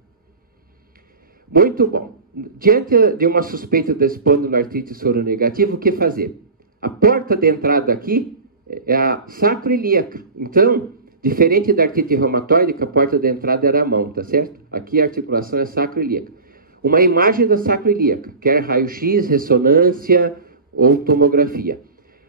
Muito bom. Diante de uma suspeita da espondiloartrite soronegativa, o que fazer? A porta de entrada aqui é a sacroiliaca. Então, diferente da artrite reumatoide, que a porta de entrada era a mão, tá certo? Aqui a articulação é sacroiliaca. Uma imagem da sacroiliaca, quer raio-x, ressonância ou tomografia.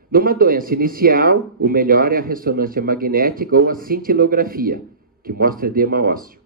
Numa doença inicial, o melhor é a ressonância magnética ou a cintilografia, que mostra edema ósseo.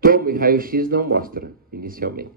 Tomo e raio-x não mostra, inicialmente.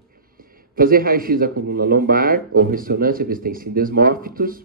Fazer raio-x da coluna lombar ou ressonância, ver se tem sindesmófitos.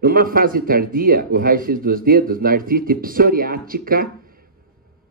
Numa fase tardia, o raio-x dos dedos, na artrite psoriática,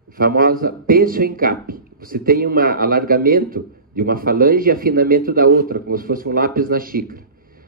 famosa pensioencap. Você tem um alargamento de uma falange e afinamento da outra, como se fosse um lápis na xícara.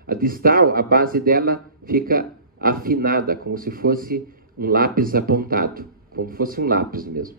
A distal, a base dela fica afinada, como se fosse um lápis apontado, como se fosse um lápis mesmo.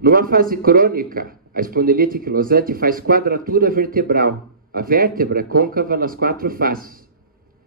Numa fase crônica, a espondilite anquilosante faz quadratura vertebral. A vértebra é côncava nas 4 faces.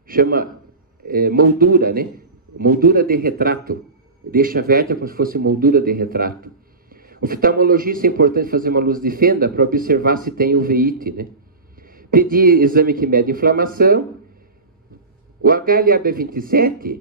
Chama moldura, né? Moldura de retrato. Deixa a vértebra como se fosse moldura de retrato. O oftalmologista é importante fazer uma luz de fenda para observar se tem uveíte, né? Pedir exame que mede inflamação. O HLA-B27,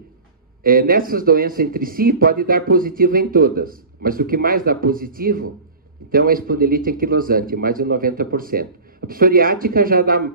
nessas doenças entre si, pode dar positivo em todas. Mas o que mais dá positivo, então, é a espondilite anquilosante, mais de 90%. A psoriática já dá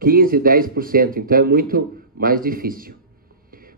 15%, 10%, então é muito mais difícil.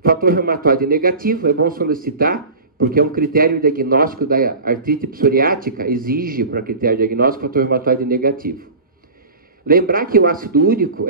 Fator reumatoide negativo, é bom solicitar, porque é um critério diagnóstico da artrite psoriática, exige para critério diagnóstico fator reumatoide negativo. Lembrar que o ácido úrico,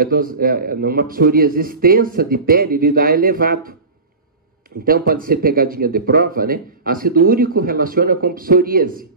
numa psoríase extensa de pele, ele dá elevado. Então, pode ser pegadinha de prova, né? Ácido úrico relaciona com psoríase,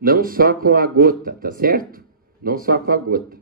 não só com a gota, tá certo? Não só com a gota.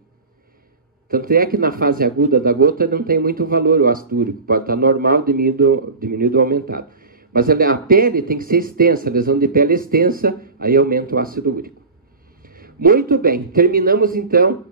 Tanto é que na fase aguda da gota não tem muito valor o ácido úrico, pode estar normal, diminuído ou aumentado. Mas a pele tem que ser extensa, a lesão de pele extensa, aí aumenta o ácido úrico. Muito bem, terminamos então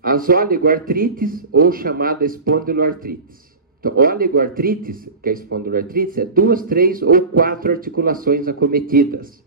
as oligoartrites ou chamada espondiloartrites. Então, oligoartrites, que é espondiloartrites, é 2, 3 ou 4 articulações acometidas.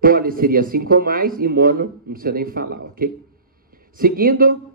Poli seria 5 ou mais e mono, não precisa nem falar, ok? Seguindo,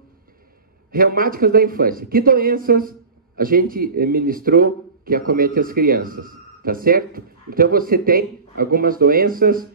reumáticas da infância. Que doenças a gente ministrou que acomete as crianças, tá certo? Então, você tem algumas doenças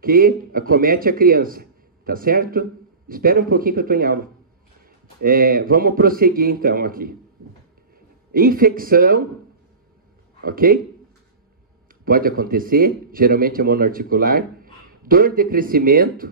que acomete a criança, tá certo? Espera um pouquinho que eu estou em aula. Vamos prosseguir então aqui. Infecção, ok? Pode acontecer, geralmente é monoarticular. Dor de crescimento,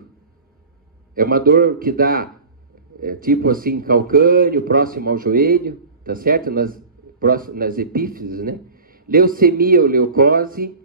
é uma dor que dá, tipo assim, calcâneo, próximo ao joelho, tá certo? Nas epífises, né? Leucemia ou leucose.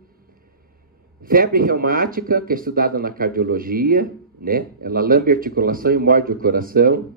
Febre reumática, que é estudada na cardiologia, né? Ela lambe a articulação e morde o coração.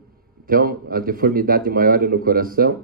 Então, a deformidade maior é no coração.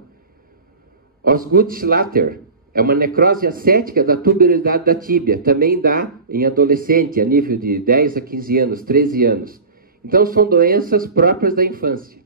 Osgood-Schlatter é uma necrose acética da tuberosidade da tíbia. Também dá em adolescente, a nível de 10 a 15 anos, 13 anos. Então, são doenças próprias da infância.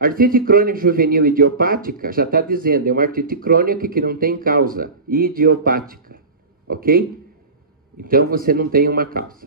Artrite crônica juvenil idiopática, já está dizendo, é uma artrite crônica que não tem causa, idiopática, ok? Então, você não tem uma causa.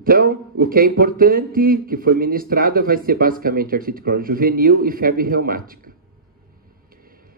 Então, o que é importante, que foi ministrado, vai ser basicamente artrite crônica juvenil e febre reumática.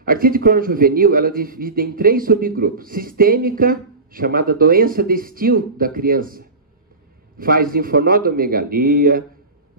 A artrite crônica juvenil, ela divide em 3 subgrupos. Sistêmica, chamada doença de Still da criança. Faz linfonodomegalia,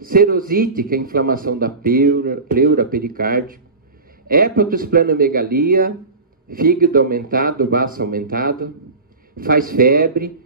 serosite, que é a inflamação da pleura, pericárdio, hepatosplenomegalia, fígado aumentado, baço aumentado, faz febre.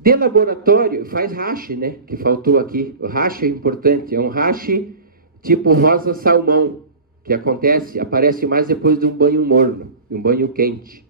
De laboratório, faz rache, né? Que faltou aqui. O rache é importante, é um rache tipo rosa salmão, que aparece mais depois de um banho morno, de um banho quente.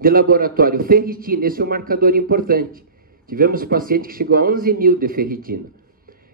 De laboratório, ferritina, esse é um marcador importante. Tivemos um paciente que chegou a 11.000 de ferritina.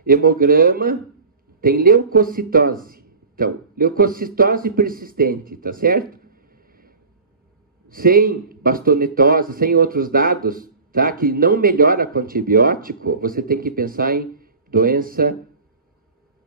Hemograma, tem leucocitose. Então, leucocitose persistente, tá certo? Sem bastonetose, sem outros dados, tá? Que não melhora com antibiótico, você tem que pensar em doença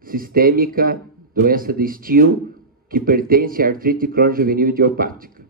sistêmica, doença de Still, que pertence à artrite crônica juvenil idiopática.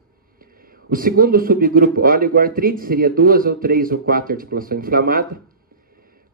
O segundo subgrupo, oligoartrite, seria 2 ou 3 ou 4 articulações inflamadas.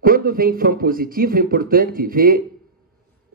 Quando vem FAM positivo, é importante ver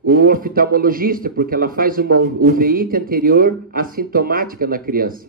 o oftalmologista, porque ela faz uma uveíte anterior assintomática na criança.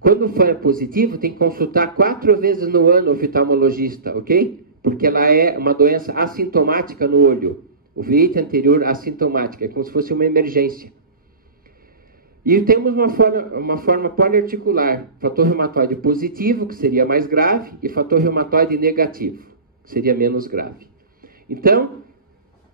Quando o FAM é positivo, tem que consultar 4 vezes no ano o oftalmologista, ok? Porque ela é uma doença assintomática no olho. Uveíte anterior assintomática, é como se fosse uma emergência. E temos uma forma poliarticular, fator reumatoide positivo, que seria mais grave, e fator reumatoide negativo, que seria menos grave. Então,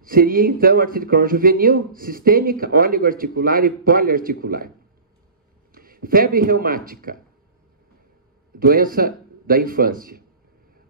seria então artrite crônica juvenil, sistêmica, oligoarticular e poliarticular. Febre reumática, doença da infância.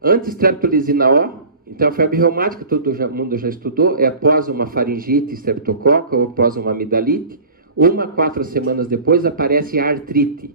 Anti-streptolizina O, então a febre reumática, todo mundo já estudou, é após uma faringite streptococa ou após uma amidalite. 1 a 4 semanas depois aparece a artrite.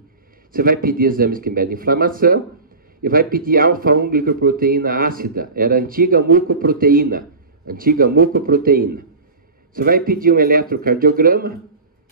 Você vai pedir exames que medem inflamação e vai pedir alfa-1-glicoproteína ácida, era a antiga mucoproteína. Você vai pedir um eletrocardiograma,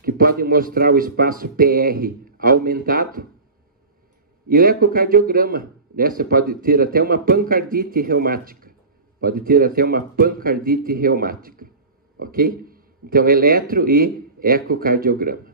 que pode mostrar o espaço PR aumentado, e o ecocardiograma, né? Você pode ter até uma pancardite reumática. Ok? Então, eletro e ecocardiograma.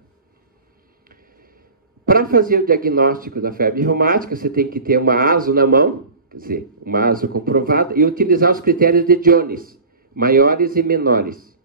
Para fazer o diagnóstico da febre reumática, você tem que ter uma ASO na mão, quer dizer, uma ASO comprovada, e utilizar os critérios de Jones, maiores e menores.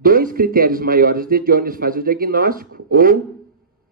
2 critérios maiores de Jones fazem o diagnóstico, ou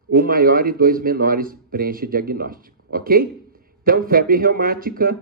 1 maior e 2 menores preenchem o diagnóstico, ok? Então, febre reumática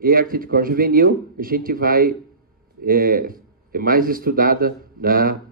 e artrite crônica juvenil, a gente vai mais estudada na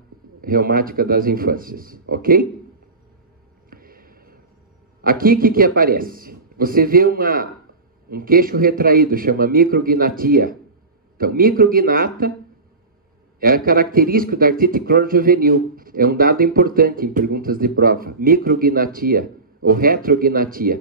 reumática das infâncias, ok? Aqui, o que aparece? Você vê um queixo retraído, chama micrognatia. Então, micrognata é característico da artrite crônica juvenil. É um dado importante em perguntas de prova. Micrognatia ou retrognatia.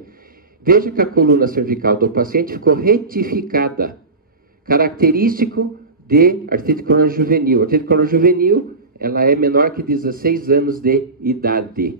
Veja que a coluna cervical do paciente ficou retificada. Característico de artrite crônica juvenil. A artrite crônica juvenil, ela é menor que 16 anos de idade.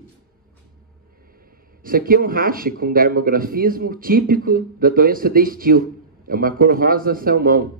Isso aqui é um rache com dermografismo típico da doença de Still. É uma cor rosa salmão.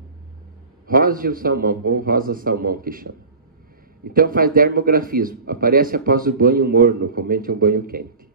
Róseo salmão, ou rosa salmão que chama. Então faz dermografismo. Aparece após o banho morno, comente um banho quente.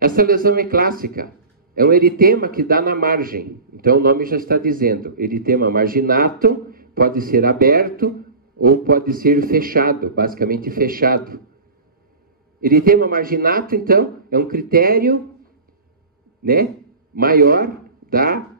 Essa lesão é clássica. É um eritema que dá na margem. Então o nome já está dizendo. Eritema marginato pode ser aberto ou pode ser fechado, basicamente fechado. Eritema marginato, então, é um critério, né, maior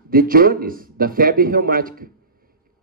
de Jones, da febre reumática.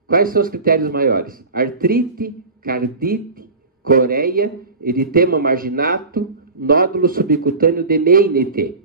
Quais são os critérios maiores? Artrite, cardite, coreia, eritema marginato, nódulo subcutâneo de Meinete.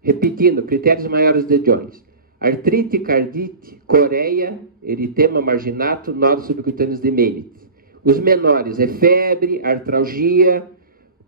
Repetindo, critérios maiores de Jones. Artrite, cardite, coreia, eritema marginato, nódulos subcutâneos de Meinete. Os menores é febre, artralgia,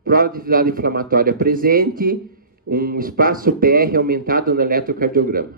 proatividade inflamatória presente, um espaço PR aumentado no eletrocardiograma.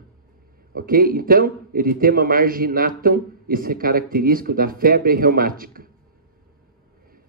Ok? Então, eritema marginatum, isso é característico da febre reumática.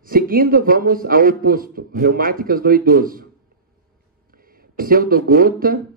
Seguindo, vamos ao oposto, reumáticas do idoso. Pseudogota,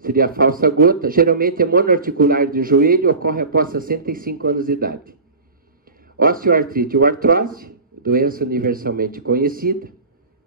seria a falsa gota. Geralmente é monoarticular do joelho, ocorre após 65 anos de idade. Osteoartrite ou artrose, doença universalmente conhecida.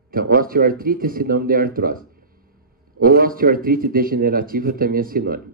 Então, osteoartrite é sinônimo de artrose. Ou osteoartrite degenerativa também é sinônimo.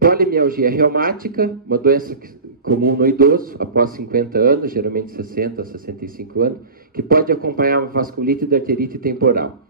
Polimialgia reumática, uma doença comum no idoso, após 50 anos, geralmente 60 a 65 anos, que pode acompanhar uma vasculite de arterite temporal.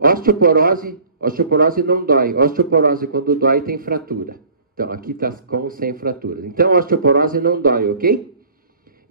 Osteoporose não dói. Osteoporose, quando dói, tem fratura. Então, aqui está com sem fraturas. Então, osteoporose não dói, ok?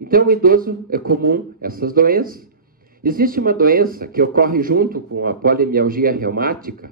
Então, o idoso é comum essas doenças. Existe uma doença que ocorre junto com a polimialgia reumática,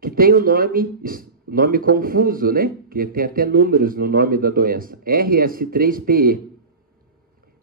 que tem um nome confuso, né? Que tem até números no nome da doença. RS3PE.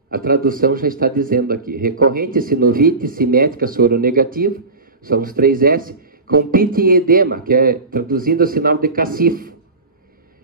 A tradução já está dizendo aqui. Recorrente sinovite simétrica soronegativa, são os 3S, com pitting edema, que é traduzindo o sinal de cacifo.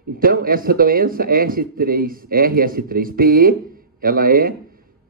Então, essa doença RS3PE, ela é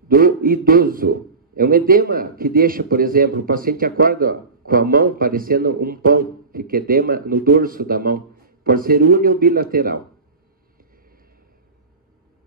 do idoso. É um edema que deixa, por exemplo, o paciente acorda com a mão parecendo um pão, fica edema no dorso da mão. Pode ser uni ou bilateral.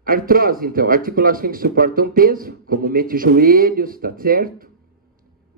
Artrose, então, articulações que suportam peso, comumente joelhos, tá certo?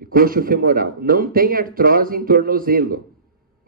E coxo femoral. Não tem artrose em tornozelo,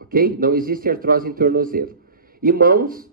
ok? Não existe artrose em tornozelo. E mãos,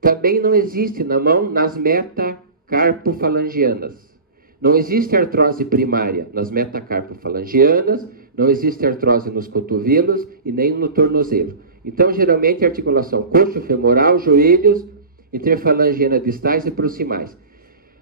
também não existe na mão nas metacarpofalangianas. Não existe artrose primária nas metacarpofalangianas, não existe artrose nos cotovelos e nem no tornozelo. Então, geralmente, articulação coxo-femoral, joelhos, interfalangiana distais e proximais.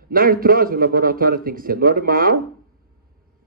Na artrose, o laboratório tem que ser normal,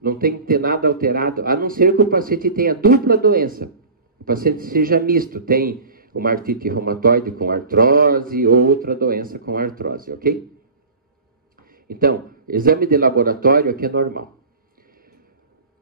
não tem que ter nada alterado, a não ser que o paciente tenha dupla doença. O paciente seja misto, tem uma artrite reumatoide com artrose ou outra doença com artrose, ok? Então, exame de laboratório aqui é normal.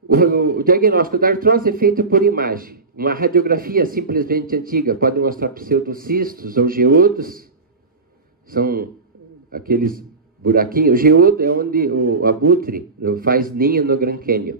O diagnóstico da artrose é feito por imagem. Uma radiografia simplesmente antiga pode mostrar pseudocistos ou geodos. São aqueles buraquinhos. O geodo é onde o abutre faz ninho no Grand Canyon.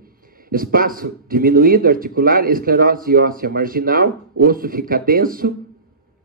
Espaço diminuído articular, esclerose óssea marginal, osso fica denso,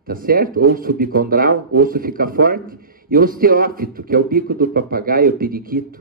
tá certo? Ou subcondral, osso fica forte. E osteófito, que é o bico do papagaio, o periquito,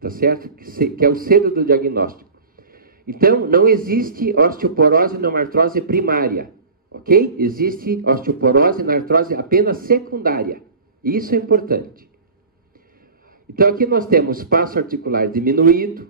tá certo? Que é o cedo do diagnóstico. Então, não existe osteoporose numa artrose primária, ok? Existe osteoporose na artrose apenas secundária. Isso é importante. Então, aqui nós temos espaço articular diminuído,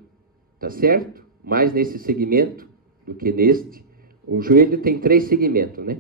tá certo? Mais nesse segmento do que neste. O joelho tem 3 segmentos, né?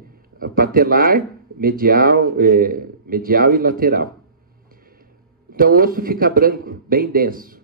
Patelar, medial e lateral. Então, o osso fica branco, bem denso.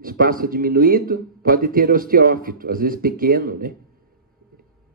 Espaço diminuído, pode ter osteófito, às vezes pequeno, né?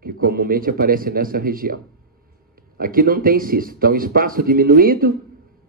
Que comumente aparece nessa região. Aqui não tem cisto. Então, espaço diminuído,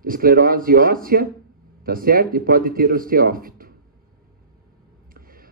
esclerose óssea, tá certo? E pode ter osteófito.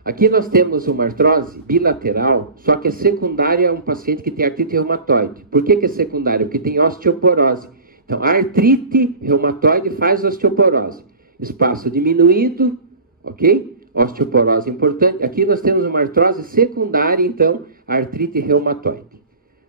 Aqui nós temos uma artrose bilateral, só que é secundária a um paciente que tem artrite reumatoide. Por que é secundária? Porque tem osteoporose. Então, a artrite reumatoide faz osteoporose. Espaço diminuído, ok? Osteoporose importante. Aqui nós temos uma artrose secundária, então, a artrite reumatoide.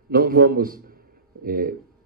Não vamos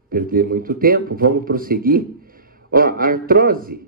perder muito tempo, vamos prosseguir. Ó, a artrose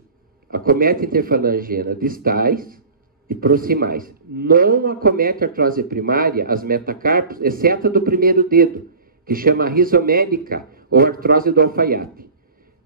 acomete interfalangiana distais e proximais. Não acomete artrose primária, as metacarpos, exceto a do primeiro dedo, que chama rizomélica ou artrose do alfaiate.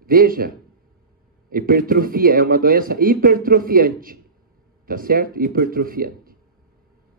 Veja, hipertrofia é uma doença hipertrofiante, tá certo? Hipertrofiante.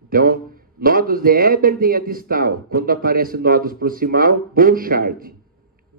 Então, nódulos de Eberden a distal, quando aparece nódulos proximal, Bouchard.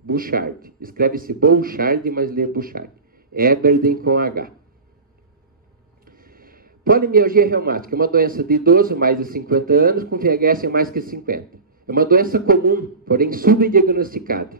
Bouchard. Escreve-se Bouchard, mas lê Bouchard. Eberden com H. Polimialgia reumática é uma doença de idoso, mais de 50 anos, com VHS mais que 50. É uma doença comum, porém subdiagnosticada.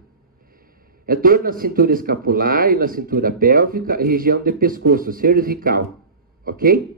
É dor na cintura escapular e na cintura pélvica e região de pescoço, cervical. Ok?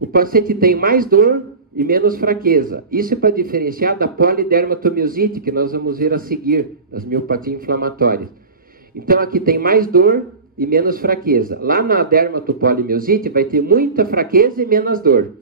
O paciente tem mais dor e menos fraqueza. Isso é para diferenciar da polidermatomiosite, que nós vamos ver a seguir, das miopatias inflamatórias. Então, aqui tem mais dor e menos fraqueza. Lá na dermatopolimiosite vai ter muita fraqueza e menos dor.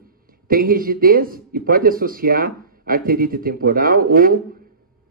Tem rigidez e pode associar arterite temporal ou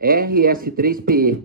RS3PE.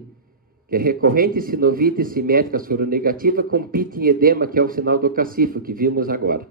que é recorrente, sinovite, simétrica, soronegativa, com pite em edema, que é o sinal do cacifo, que vimos agora.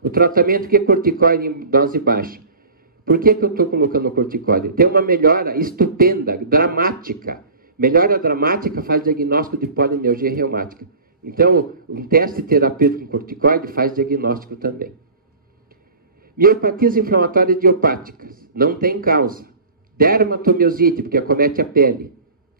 O tratamento que é corticoide em dose baixa. Por que eu estou colocando o corticoide? Tem uma melhora estupenda, dramática. Melhora dramática faz diagnóstico de polimialgia reumática. Então, um teste terapêutico com corticoide faz diagnóstico também. Miopatias inflamatórias idiopáticas. Não tem causa. Dermatomiosite, porque acomete a pele.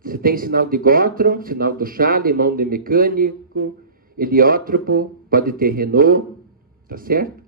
Você tem sinal de Gottron, sinal do chá, limão de mecânico, heliótropo, pode ter Renault, tá certo?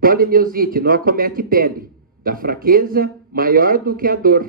Polimiosite, não acomete pele. Da fraqueza maior do que a dor.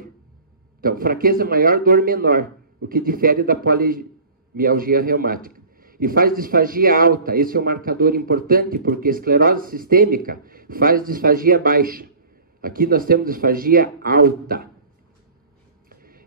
Então, fraqueza maior, dor menor, o que difere da polimialgia reumática. E faz disfagia alta. Esse é um marcador importante, porque esclerose sistêmica faz disfagia baixa. Aqui nós temos disfagia alta.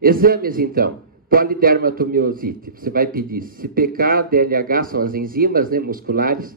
Exames, então. Polidermatomiosite. Você vai pedir CPK, DLH, são as enzimas, né, musculares,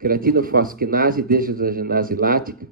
creatinofosquinase, deshidrogenase lática,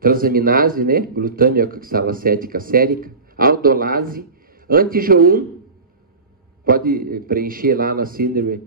transaminase, né, glutâmia oxalacética sérica, aldolase, anti-Jo1, pode preencher lá na síndrome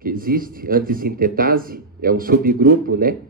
que existe, antissintetase, é um subgrupo, né,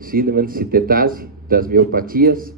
síndrome antissintetase das miopatias.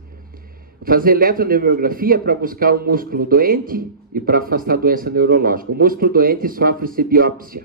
Fazer eletroneurografia para buscar o músculo doente e para afastar a doença neurológica. O músculo doente sofre-se biópsia,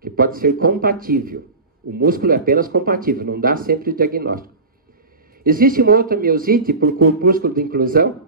que pode ser compatível. O músculo é apenas compatível, não dá sempre diagnóstico. Existe uma outra miosite por corpúsculo de inclusão.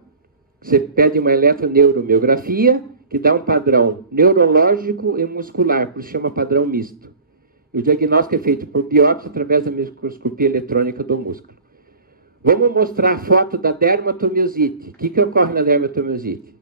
Você pede uma eletroneuromiografia que dá um padrão neurológico e muscular, por isso chama padrão misto. E o diagnóstico é feito por biópsia através da microscopia eletrônica do músculo. Vamos mostrar a foto da dermatomiosite. O que ocorre na dermatomiosite?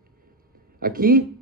Aqui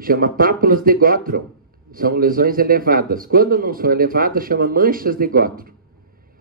chama pápulas de Gottron. São lesões elevadas. Quando não são elevadas, chama manchas de Gottron.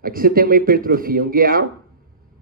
Aqui você tem uma hipertrofia ungueal,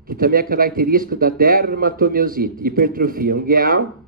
que também é característico da dermatomiosite. Hipertrofia ungueal,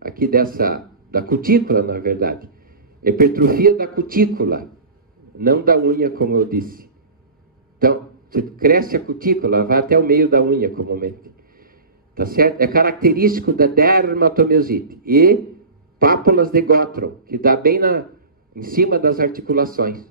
aqui da cutícula, na verdade. Hipertrofia da cutícula, não da unha, como eu disse. Então, você cresce a cutícula, vai até o meio da unha, comumente. Tá certo? É característico da dermatomiosite. E pápulas de Gottron, que dá bem em cima das articulações.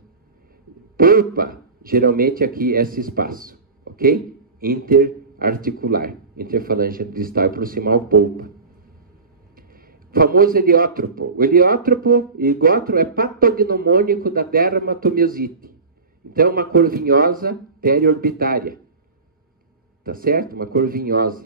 Polpa, geralmente aqui esse espaço, ok? Interarticular, interfalange distal e proximal, polpa. O famoso heliótropo. O heliótropo e Gottron é patognomônico da dermatomiosite. Então, uma cor vinhosa periorbitária. Tá certo? Uma cor vinhosa.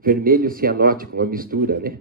Vermelho cianótico, uma mistura, né?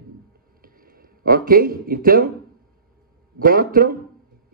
Ok? Então, Gottron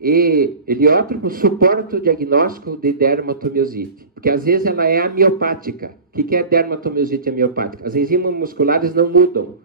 e heliótropo suportam o diagnóstico de dermatomiosite. Porque às vezes ela é amiopática. O que é dermatomiosite amiopática? As enzimas musculares não mudam.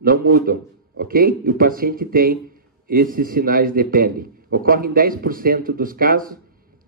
Não mudam. Ok? E o paciente tem esses sinais de pele. Ocorre em 10% dos casos,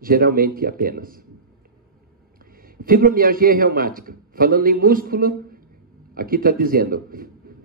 geralmente apenas. Fibromialgia reumática. Falando em músculo, aqui está dizendo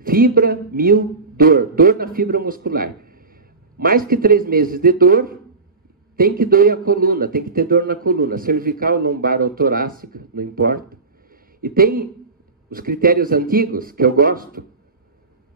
fibra, mil, dor. Dor na fibra muscular. Mais que 3 meses de dor, tem que doer a coluna, tem que ter dor na coluna. Cervical, lombar ou torácica, não importa. E tem os critérios antigos, que eu gosto,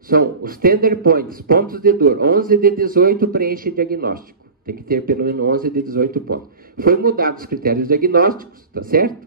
são os tender points, pontos de dor. 11 de 18 preenche diagnóstico. Tem que ter pelo menos 11 de 18 pontos. Foi mudado os critérios diagnósticos, tá certo?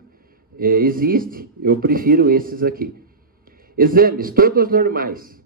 Existe, eu prefiro esses aqui. Exames, todos normais.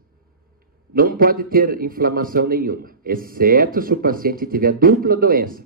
Não pode ter inflamação nenhuma, exceto se o paciente tiver dupla doença.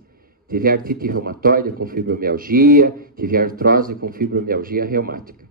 Tiver artrite reumatoide com fibromialgia, tiver artrose com fibromialgia reumática.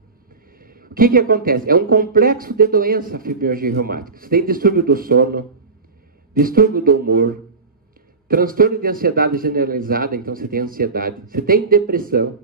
O que acontece? É um complexo de doença a fibromialgia reumática. Você tem distúrbio do sono, distúrbio do humor, transtorno de ansiedade generalizada, então você tem ansiedade, você tem depressão,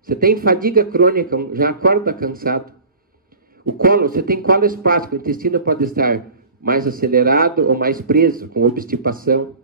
você tem fadiga crônica, já acorda cansado. O colo, você tem colo espástico, o intestino pode estar mais acelerado ou mais preso, com obstipação.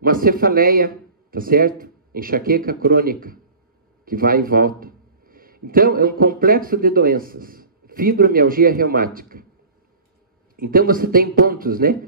Uma cefaleia, tá certo? Enxaqueca crônica, que vai e volta. Então, é um complexo de doenças. Fibromialgia reumática. Então, você tem pontos, né?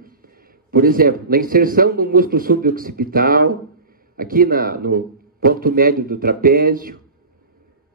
Por exemplo, na inserção do músculo suboccipital, aqui no ponto médio do trapézio,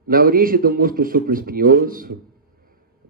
na origem do músculo supraespinhoso,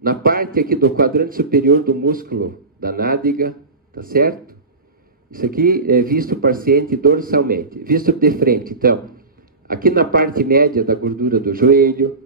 na parte aqui do quadrante superior do músculo da nádega, tá certo? Isso aqui é visto o paciente dorsalmente, visto de frente. Então, aqui na parte média da gordura do joelho,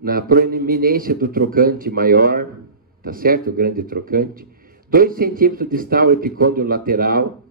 na proeminência do trocante maior, tá certo? O grande trocante. 2 centímetros distal epicôndrio lateral,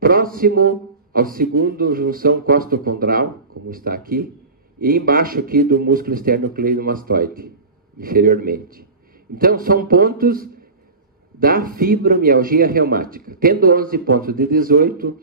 próximo ao segundo junção costocondral, como está aqui, e embaixo aqui do músculo esternocleidomastoide, inferiormente. Então, são pontos da fibromialgia reumática. Tendo 11 pontos de 18,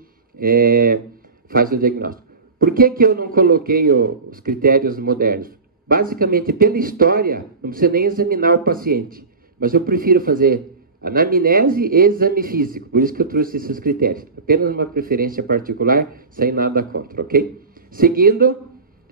faz o diagnóstico. Por que eu não coloquei os critérios modernos? Basicamente, pela história, não precisa nem examinar o paciente, mas eu prefiro fazer anamnese e exame físico, por isso que eu trouxe esses critérios. Apenas uma preferência particular, sem nada contra, ok? Seguindo,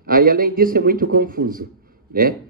aí além disso é muito confuso, né?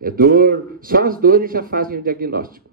É dor, só as dores já fazem o diagnóstico.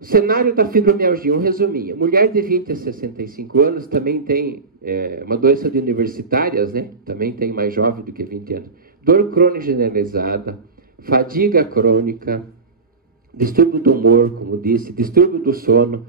O cenário da fibromialgia, um resuminho. Mulher de 20 a 65 anos também tem uma doença de universitárias, né? Também tem mais jovem do que 20 anos. Dor crônica generalizada, fadiga crônica, distúrbio do humor, como disse, distúrbio do sono,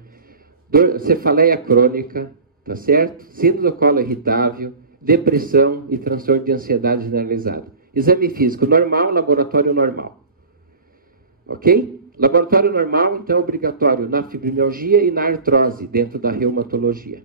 cefaleia crônica, tá certo? Síndrome do colo irritável, depressão e transtorno de ansiedade generalizada. Exame físico normal, laboratório normal. Ok? Laboratório normal, então, obrigatório na fibromialgia e na artrose, dentro da reumatologia.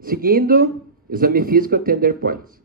Seguindo, exame físico, tender points.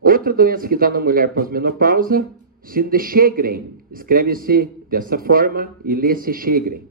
Outra doença que dá na mulher pós-menopausa, síndrome de Sjögren. Escreve-se dessa forma e lê-se Sjögren.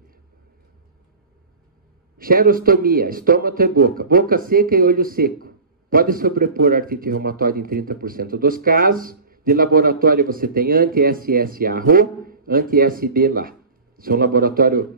Xerostomia, estômago e boca. Boca seca e olho seco. Pode sobrepor artrite reumatoide em 30% dos casos. De laboratório você tem anti-SSA-RO, anti-SB-LA. Isso é um laboratório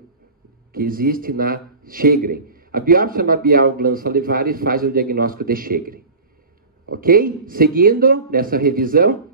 que existe na Sjögren. A biópsia labial glândula salivares faz o diagnóstico de Sjögren. Ok? Seguindo, nessa revisão,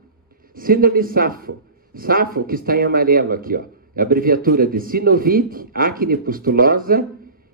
síndrome SAFO. SAFO, que está em amarelo aqui, ó. É a abreviatura de sinovite, acne pustulosa,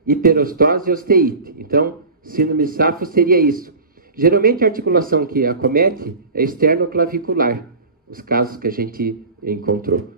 hiperostose e osteite. Então, síndrome SAFO seria isso. Geralmente a articulação que acomete é externoclavicular, os casos que a gente encontrou.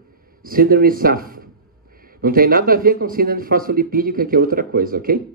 Síndrome SAFO. Não tem nada a ver com síndrome fosfolipídica, que é outra coisa, ok?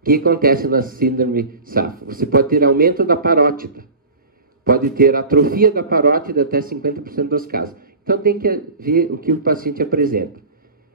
O que acontece na síndrome SAFO? Você pode ter aumento da parótida, pode ter atrofia da parótida até 50% dos casos. Então tem que ver o que o paciente apresenta.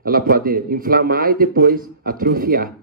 Ela pode inflamar e depois atrofiar.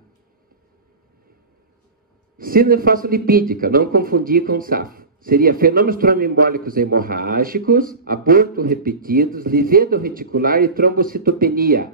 Síndrome fosfolipídica, não confundir com SAFO. Seria fenômenos tromboembólicos hemorrágicos, aborto repetidos, livedo reticular e trombocitopenia.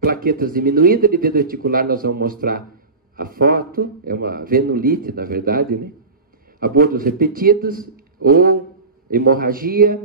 Plaquetas diminuídas, livedo reticular, nós vamos mostrar a foto, é uma venulite, na verdade, né? Abortos repetidos, ou hemorragia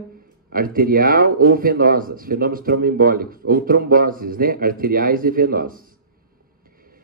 arterial ou venosas, fenômenos tromboembólicos, ou tromboses, né? Arteriais e venosas.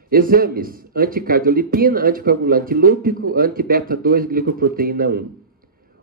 Exames: anticardiolipina, anticoagulante lúpico, anti-beta-2, glicoproteína 1.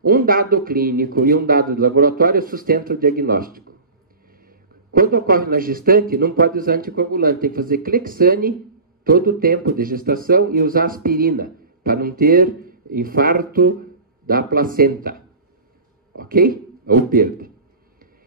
Um dado clínico e um dado de laboratório sustenta o diagnóstico. Quando ocorre na gestante, não pode usar anticoagulante, tem que fazer Clexane todo o tempo de gestação e usar aspirina, para não ter infarto da placenta, ok? Ou perda.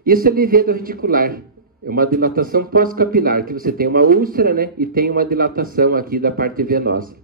Isso é livedo reticular. É uma dilatação pós-capilar, que você tem uma úlcera, né? E tem uma dilatação aqui da parte venosa.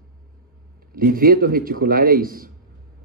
Livedo reticular é isso.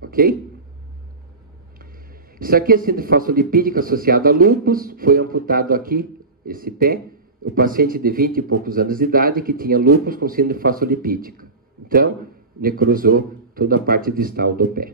Ok? Isso aqui é síndrome fosfolipídica associada a lúpus. Foi amputado aqui, esse pé. O paciente de 20 e poucos anos de idade que tinha lúpus com síndrome fosfolipídica. Então, necrosou toda a parte distal do pé.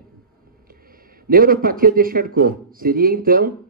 Neuropatia de Charcot. Seria, então,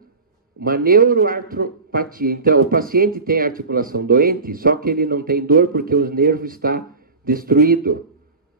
uma neuroartropatia. Então, o paciente tem a articulação doente, só que ele não tem dor porque o nervo está destruído.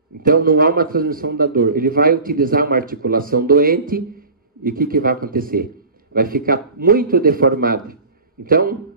Então, não há uma transmissão da dor. Ele vai utilizar uma articulação doente e o que vai acontecer? Vai ficar muito deformado. Então,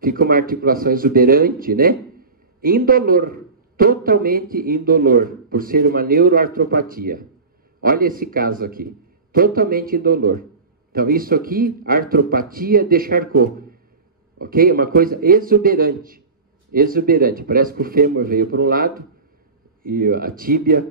fica uma articulação exuberante, né? Indolor, totalmente indolor, por ser uma neuroartropatia. Olha esse caso aqui, totalmente indolor. Então, isso aqui, artropatia de Charcot, ok? Uma coisa exuberante, exuberante. Parece que o fêmur veio por um lado e a tíbia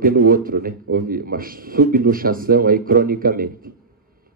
pelo outro, né? Houve uma subluxação aí cronicamente.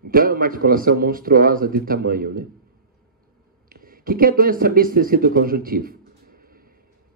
Então, é uma articulação monstruosa de tamanho, né? O que é doença mista tecido conjuntivo?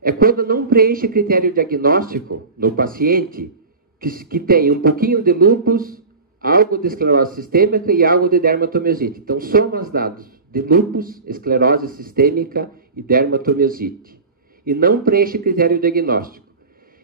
É quando não preenche critério diagnóstico no paciente que tem um pouquinho de lúpus, algo de esclerose sistêmica e algo de dermatomiosite. Então, soma os dados de lúpus, esclerose sistêmica e dermatomiosite. E não preenche critério diagnóstico.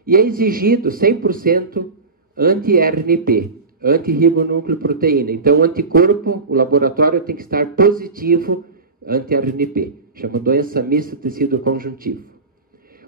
E é exigido 100% anti-RNP, antirribonucleoproteína. Então, o anticorpo, o laboratório tem que estar positivo anti-RNP. Chama doença mista tecido conjuntivo.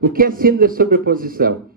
O que é síndrome de sobreposição?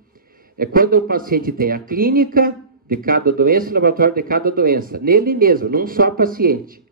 É quando o paciente tem a clínica de cada doença e o laboratório de cada doença. Nele mesmo, não só paciente.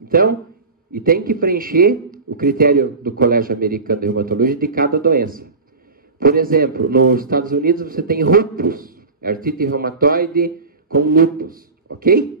Então, e tem que preencher o critério do Colégio Americano de Reumatologia de cada doença. Por exemplo, nos Estados Unidos você tem lúpus, artrite reumatoide com lúpus, ok?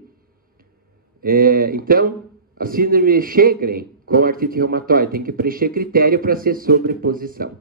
Então, a síndrome de Sjögren com artrite reumatoide tem que preencher critério para ser sobreposição.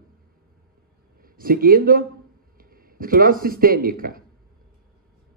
Seguindo, esclerose sistêmica.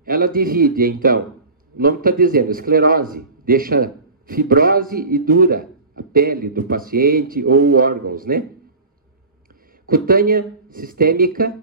Ela divide, então, o nome está dizendo, esclerose, deixa fibrose e dura a pele do paciente ou órgãos, né? Cutânea sistêmica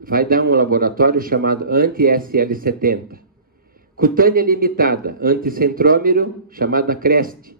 vai dar um laboratório chamado anti-SL70. Cutânea limitada, anticentrómero, chamada CREST.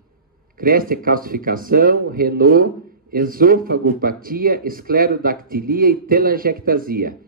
CREST é calcificação, Renault, esôfagopatia, esclerodactilia e telangiectasia.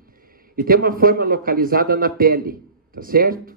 E tem uma forma localizada na pele, tá certo?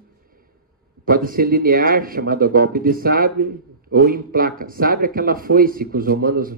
Pode ser linear, chamado golpe de sabre, ou em placa. Sabe aquela foice que os romanos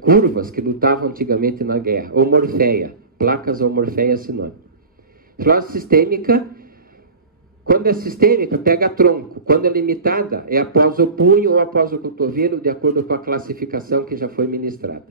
curvas que lutavam antigamente na guerra? Ou morfeia. Placas ou morfeia sinônimo. Esclerose sistêmica, quando é sistêmica, pega tronco. Quando é limitada, é após o punho ou após o cotovelo, de acordo com a classificação que já foi ministrada.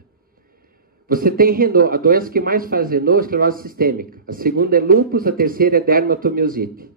Você tem Renault, a doença que mais faz Renault é esclerose sistêmica. A segunda é lúpus, a terceira é dermatomiosite.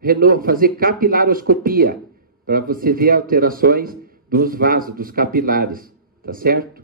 Renault, fazer capilaroscopia, para você ver alterações dos vasos, dos capilares, tá certo?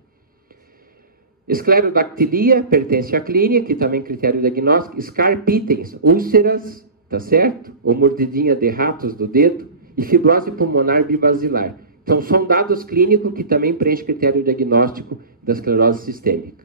Esclerodactilia, pertence à clínica, que também é critério diagnóstico. Scar pitens, úlceras, tá certo? Ou mordidinha de ratos do dedo. E fibrose pulmonar bibasilar. Então, são dados clínicos que também preenchem critério diagnóstico da esclerose sistêmica.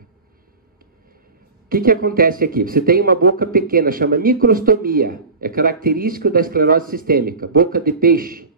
O que acontece aqui? Você tem uma boca pequena, chama microstomia. É característico da esclerose sistêmica. Boca de peixe.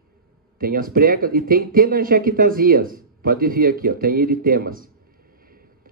Tem as pregas e tem telangiectasias. Pode vir aqui, ó, tem eritemas.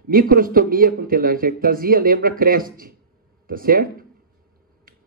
Microstomia com telangiectasia lembra CREST, tá certo?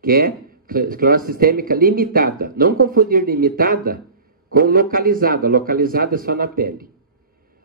Que é esclerose sistêmica limitada. Não confundir limitada com localizada. Localizada é só na pele.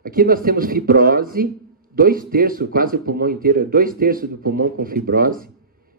Aqui nós temos fibrose, 2/3, quase o pulmão inteiro, 2/3 do pulmão com fibrose,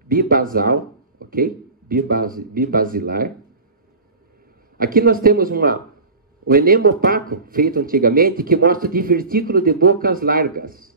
bibasal, ok? Bibasilar. Aqui nós temos o enema opaco, feito antigamente, que mostra divertículo de bocas largas.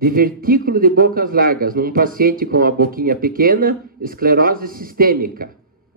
Divertículo de bocas largas, num paciente com a boquinha pequena, esclerose sistêmica.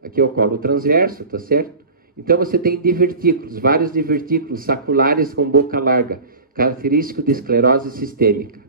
Aqui é o colo transverso, tá certo? Então você tem divertículos, vários divertículos saculares com boca larga, característico de esclerose sistêmica.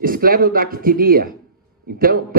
Esclerodactilia. Então,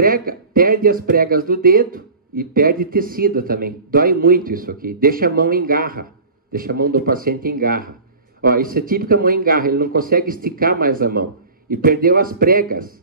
perde as pregas do dedo e perde tecido também. Dói muito isso aqui. Deixa a mão em garra. Deixa a mão do paciente em garra. Ó, isso é típico, a mão em garra. Ele não consegue esticar mais a mão. E perdeu as pregas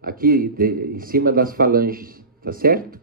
aqui em cima das falanges. Tá certo?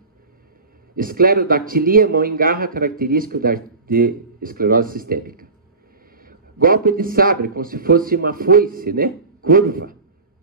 Esclerodactilia, mão em garra, característico de esclerose sistêmica. Golpe de sabre, como se fosse uma foice, né? Curva.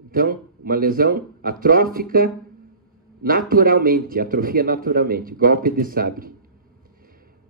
Então, uma lesão atrófica naturalmente, atrofia naturalmente. Golpe de sabre.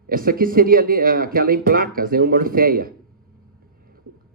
Essa aqui seria aquela em placas, né? Uma morfeia.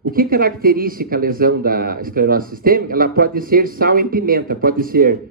O que caracteriza a lesão da esclerose sistêmica? Ela pode ser sal em pimenta, pode ser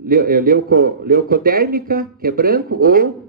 leucodérmica, que é branco, ou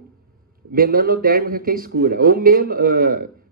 melanodérmica, que é escura, ou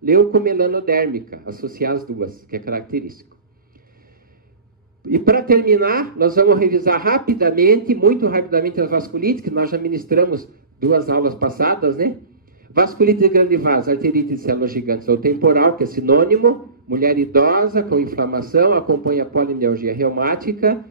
leucomelanodérmica, associar as duas, que é característico. E para terminar, nós vamos revisar rapidamente, muito rapidamente, as vasculites, que nós já ministramos 2 aulas passadas, né? Vasculite de grande vaso, arterite de células gigantes ou temporal, que é sinônimo, mulher idosa com inflamação, acompanha polineurgia reumática,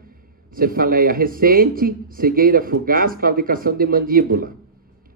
cefaleia recente, cegueira fugaz, claudicação de mandíbula.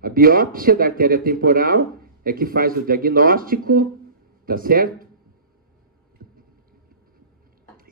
A biópsia da artéria temporal é que faz o diagnóstico, tá certo?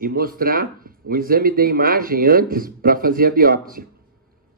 E mostrar um exame de imagem antes para fazer a biópsia.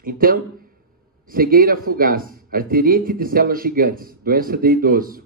Então, cegueira fugaz, arterite de células gigantes, doença de idoso.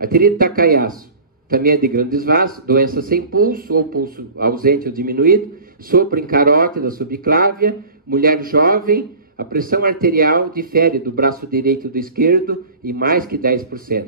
Arterite Takayasu, também é de grandes vasos, doença sem pulso, ou pulso ausente ou diminuído, sopro em carótida subclávia, mulher jovem, a pressão arterial difere do braço direito do esquerdo em mais que 10%.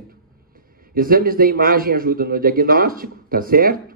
Exames da imagem ajudam no diagnóstico, tá certo?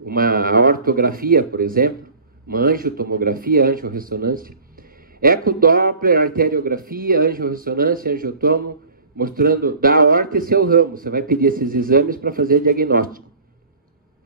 Uma ortografia, por exemplo, uma angiotomografia, angiorressonância. Ecodoppler, arteriografia, angiorressonância, angiotomo, mostrando da aorta e seu ramo. Você vai pedir esses exames para fazer diagnóstico.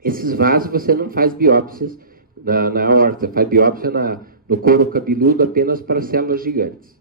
Esses vasos você não faz biópsias na aorta, faz biópsia no couro cabeludo apenas para células gigantes.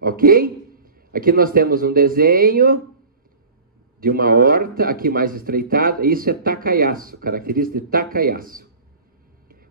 Ok? Aqui nós temos um desenho de uma aorta, aqui mais estreitada. Isso é Takayasu, característica de Takayasu.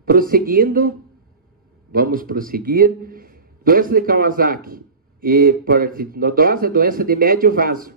Prosseguindo, vamos prosseguir. Doença de Kawasaki e poliartrite nodosa é doença de médio vaso.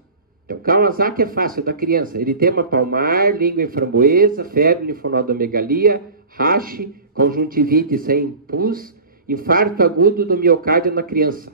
Então, Kawasaki é fácil da criança. Eritema palmar, língua em framboesa, febre, linfonodomegalia, rache, conjuntivite sem pus, infarto agudo do miocárdio na criança.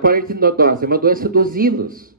Poliartrite nodosa é uma doença dos hilos.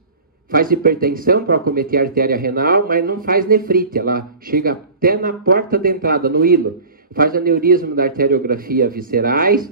Faz hipertensão para acometer a artéria renal, mas não faz nefrite. Ela chega até na porta de entrada, no hilo. Faz aneurisma da arteriografia viscerais,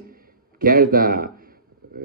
quer da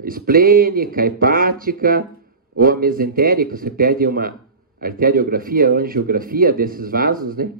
esplênica, hepática, ou a mesentérica. Você pede uma arteriografia, angiografia desses vasos, né?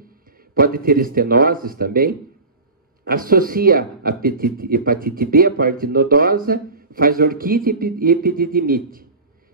Pode ter estenoses também. Associa a hepatite B, a parte nodosa, faz orquite e epididimite.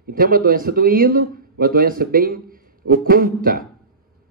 Então, uma doença do hilo, uma doença bem oculta.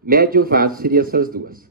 Médio vaso seria essas duas.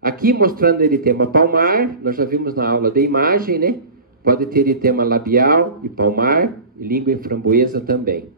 Aqui mostrando eritema palmar, nós já vimos na aula de imagem, né? Pode ter eritema labial e palmar, e língua em framboesa também.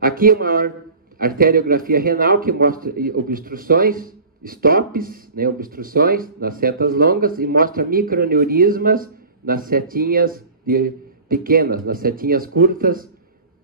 Aqui uma arteriografia renal que mostra obstruções, stops, né? Obstruções nas setas longas, e mostra microaneurismas nas setinhas pequenas, nas setinhas curtas,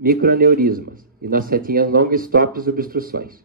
microaneurismas, e nas setinhas longas, stops, obstruções.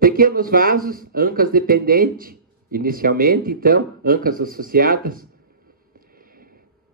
Pequenos vasos, ANCAS dependente, inicialmente, então, ANCAS associadas,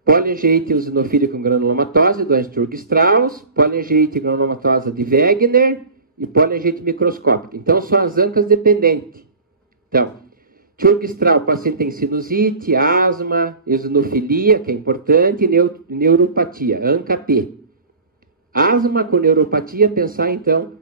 poliangiite eosinofílica com granulomatose, doença de Sturge-Strauss, poliangiite granulomatosa de Wegener e poliangiite microscópica. Então, são as ANCAS dependentes. Então, Sturge-Strauss, paciente tem sinusite, asma, eosinofilia, que é importante, e neuropatia, ANCA-P. Asma com neuropatia, pensar então,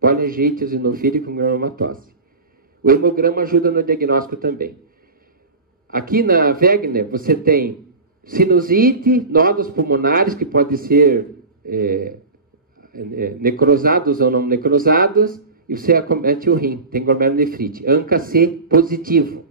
poliangiite eosinofílica com granulomatose. O hemograma ajuda no diagnóstico também. Aqui na Wegener, você tem sinusite, nódulos pulmonares, que podem ser necrosados ou não necrosados, e você acomete o rim, tem glomerulonefrite, ANCA-C positivo.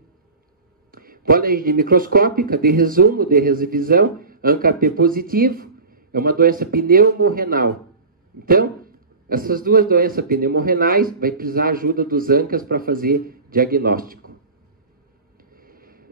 Poliangiite microscópica, de resumo, de revisão, ANCA-P positivo, é uma doença pneumorrenal. Então, essas duas doenças pneumorrenais vai precisar ajuda dos ANCAS para fazer diagnóstico.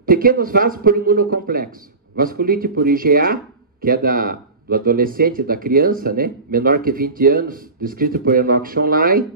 Pequenos vasos por imunocomplexo. Vasculite por IgA, que é do adolescente, da criança, né? Menor que 20 anos, descrito por Enoch Schonlein.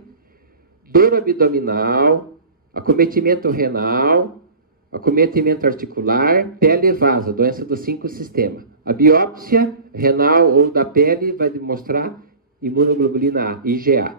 Dor abdominal, acometimento renal, acometimento articular, pele evasa, doença do 5 sistema. A biópsia renal ou da pele vai demonstrar imunoglobulina A, IgA.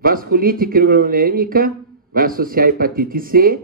Vasculite crioglobulinêmica vai associar hepatite C,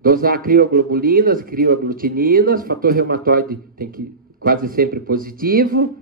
dosar crioglobulinas, crioaglutininas, fator reumatoide tem que quase sempre positivo.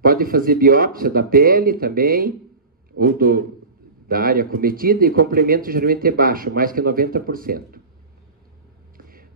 Pode fazer biópsia da pele também, ou da área acometida, e complemento geralmente é baixo, mais que 90%.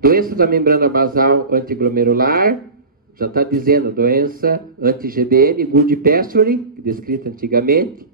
Doença da membrana basal antiglomerular, já está dizendo, doença anti-GBM, Gould-Pestary, descrita antigamente,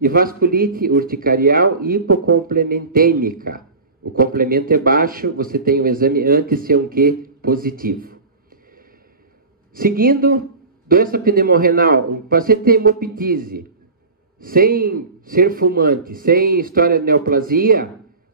e vasculite urticarial hipocomplementêmica. O complemento é baixo, você tem o exame anti-C1Q positivo. Seguindo, doença pneumorrenal, o paciente tem hemoptise, sem ser fumante, sem história de neoplasia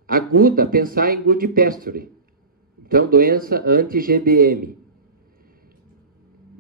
aguda, pensar em Gould-Pestary. Então, doença anti-GBM.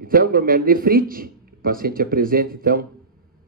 Então, glomerulonefrite, o paciente apresenta, então,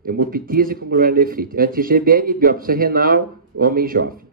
hemoptise com glomerulonefrite. Anti-GBM, biópsia renal, homem jovem.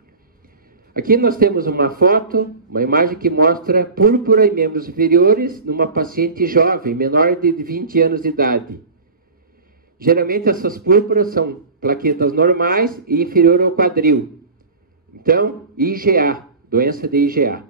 Aqui nós temos uma foto, uma imagem que mostra púrpura em membros inferiores numa paciente jovem, menor de 20 anos de idade. Geralmente essas púrpuras são plaquetas normais e inferior ao quadril. Então, IgA, doença de IgA.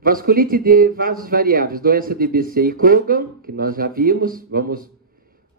Vasculite de vasos variáveis, doença de BC e Cogan, que nós já vimos. Vamos.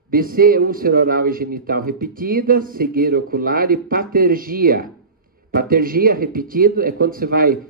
BC é úlcera oral e genital repetida, cegueira ocular e patergia. Patergia repetido é quando você vai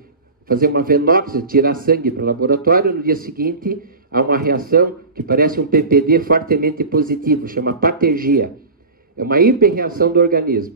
fazer uma venópsia, tirar sangue para o laboratório, no dia seguinte há uma reação que parece um PPD fortemente positivo, chama patergia. É uma hiperreação do organismo.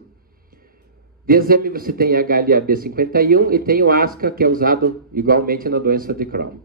De exame você tem HLA-B51 e tem o ASCA, que é usado igualmente na doença de Crohn.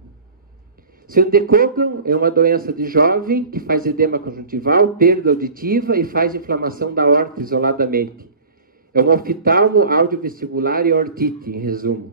Síndrome de Cogan é uma doença de jovem que faz edema conjuntival, perda auditiva e faz inflamação da aorta isoladamente. É um oftalmo audiovestibular e aortite, em resumo.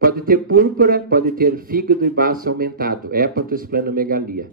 Pode ter púrpura, pode ter fígado e baço aumentado, hepatosplenomegalia.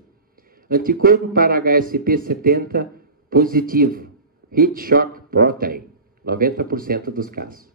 Anticorpo para HSP70 positivo, heat shock protein, 90% dos casos.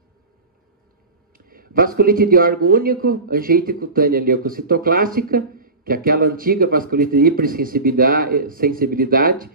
Vasculite de órgão único, angiite cutânea leucocitoclássica, que é aquela antiga vasculite de hipersensibilidade,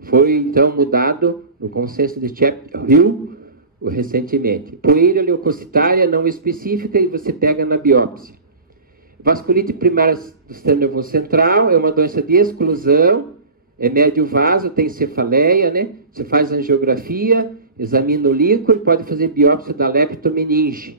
foi então mudado no consenso de Chapel-Hill recentemente. Poeira leucocitária não específica e você pega na biópsia. Vasculite primária do sistema nervoso central é uma doença de exclusão, é médio vaso, tem cefaleia, né? Você faz angiografia, examina o líquor e pode fazer biópsia da leptomeninge.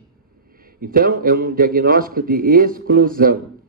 Então, é um diagnóstico de exclusão.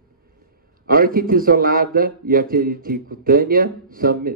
A artrite isolada e a artrite cutânea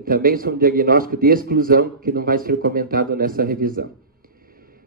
também são diagnósticos de exclusão, que não vai ser comentado nessa revisão.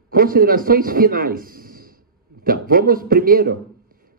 Considerações finais. Então, vamos primeiro,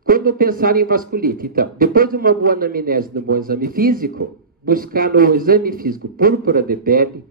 quando pensar em vasculite, então, depois de uma boa anamnese, de um bom exame físico, buscar no exame físico púrpura de pele,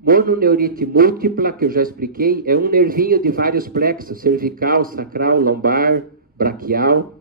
mononeurite múltipla, que eu já expliquei, é um nervinho de vários plexos, cervical, sacral, lombar, braquial,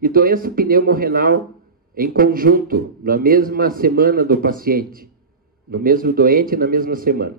e doença pneumorrenal em conjunto, na mesma semana do paciente, no mesmo doente, na mesma semana.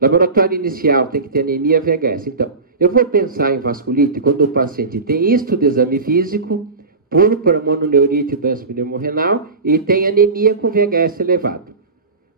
Laboratório inicial tem que ter anemia VHS. Então, eu vou pensar em vasculite quando o paciente tem isto de exame físico, púrpura, mononeurite, doença pneumorrenal, e tem anemia com VHS elevado.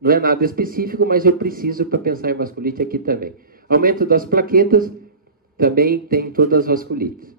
Não é nada específico, mas eu preciso para pensar em vasculite aqui também. Aumento das plaquetas, também tem todas as vasculites.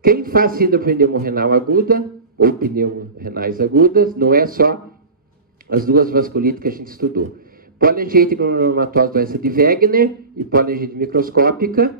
Quem faz síndrome pneumorrenal aguda, ou pneumorrenais agudas, não é só as duas vasculites que a gente estudou. Poliangiite glomerulomatose, doença de Wegener, e poliangiite microscópica,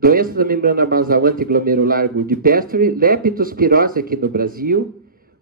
doença da membrana basal antiglomerular Goodpasture, leptospirose aqui no Brasil,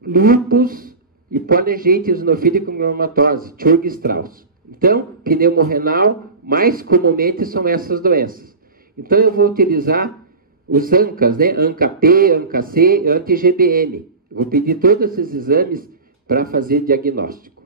lúpus e poliangiite eosinofílica glomerulomatose, Churg-Strauss. Então, pneumorrenal, mais comumente são essas doenças. Então, eu vou utilizar os ANCAs, né? ANCA-P, ANCA-C, anti-GBM. Vou pedir todos esses exames para fazer diagnóstico.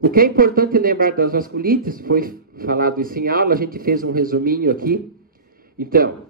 O que é importante lembrar das vasculites, foi falado isso em aula, a gente fez um resuminho aqui. Então,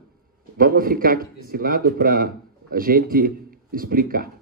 vamos ficar aqui desse lado para a gente explicar.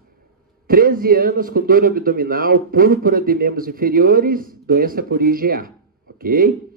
13 anos com dor abdominal, púrpura de membros inferiores, doença por IgA, ok?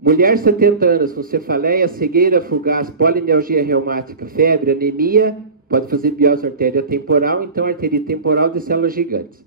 Mulher 70 anos com cefaleia, cegueira fugaz, polinealgia reumática, febre, anemia, pode fazer biose artéria temporal, então artéria temporal de células gigantes.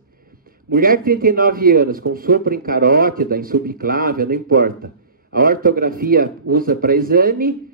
Mulher 39 anos com sopro em carótida, em subclávia, não importa. A ortografia usa para exame,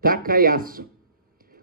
Takayasu.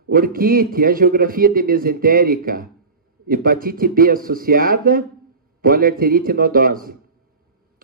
Orquite, angiografia de mesentérica, hepatite B associada, poliarterite nodose.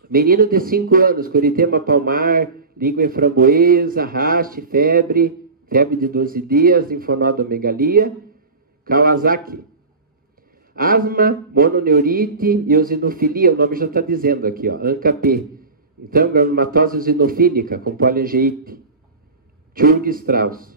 Menino de 5 anos com eritema palmar, língua em framboesa, raste, febre de 12 dias, linfonodomegalia, Kawasaki. Asma, mononeurite e eosinofilia, o nome já está dizendo aqui, ó, ANCA-P. Então, granulomatose eosinofílica com poliangiite, Churg-Strauss.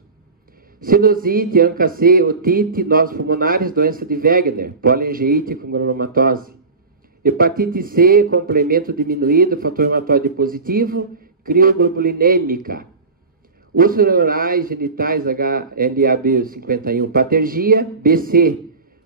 Sinusite, ANCA-C, otite, nós pulmonares, doença de Wegener, poliangiite com granulomatose. Hepatite C, complemento diminuído, fator hematóide positivo, crioglobulinêmica. úlceras orais, genitais, HLA-B51, patergia, BC,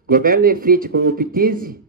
glomerulonefrite com lupitise,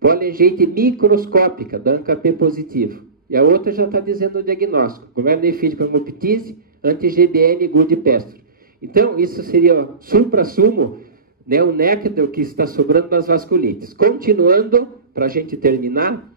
polengite microscópica, da ANCA-P positivo. E a outra já está dizendo o diagnóstico, glomerulonefrite com lupitise, anti-GBN, good pestro. Então, isso seria supra-sumo, né, o néctar que está sobrando das vasculites. Continuando, para a gente terminar,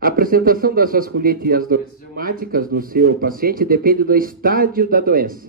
a apresentação das vasculites e as doenças reumáticas do seu paciente depende do estádio da doença.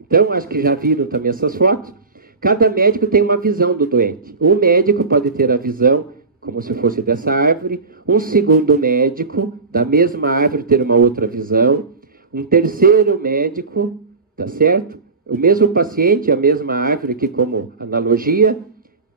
Então, acho que já viram também essas fotos. Cada médico tem uma visão do doente. Um médico pode ter a visão como se fosse dessa árvore, um segundo médico da mesma árvore ter uma outra visão, um terceiro médico, tá certo? O mesmo paciente, a mesma árvore aqui como analogia,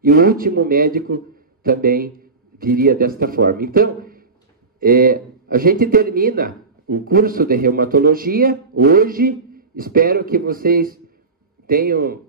e o último médico também viria desta forma. Então, a gente termina o curso de reumatologia hoje. Espero que vocês tenham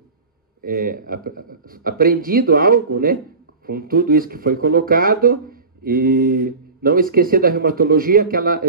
aprendido algo, né, com tudo isso que foi colocado, e não esquecer da reumatologia, que ela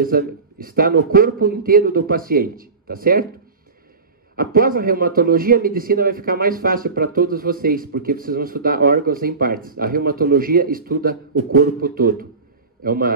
está no corpo inteiro do paciente, tá certo? Após a reumatologia, a medicina vai ficar mais fácil para todos vocês, porque vocês vão estudar órgãos em partes. A reumatologia estuda o corpo todo.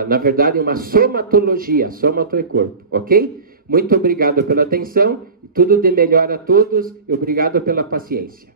Na verdade, é uma somatologia, somato é corpo, ok? Muito obrigado pela atenção, tudo de melhor a todos e obrigado pela paciência.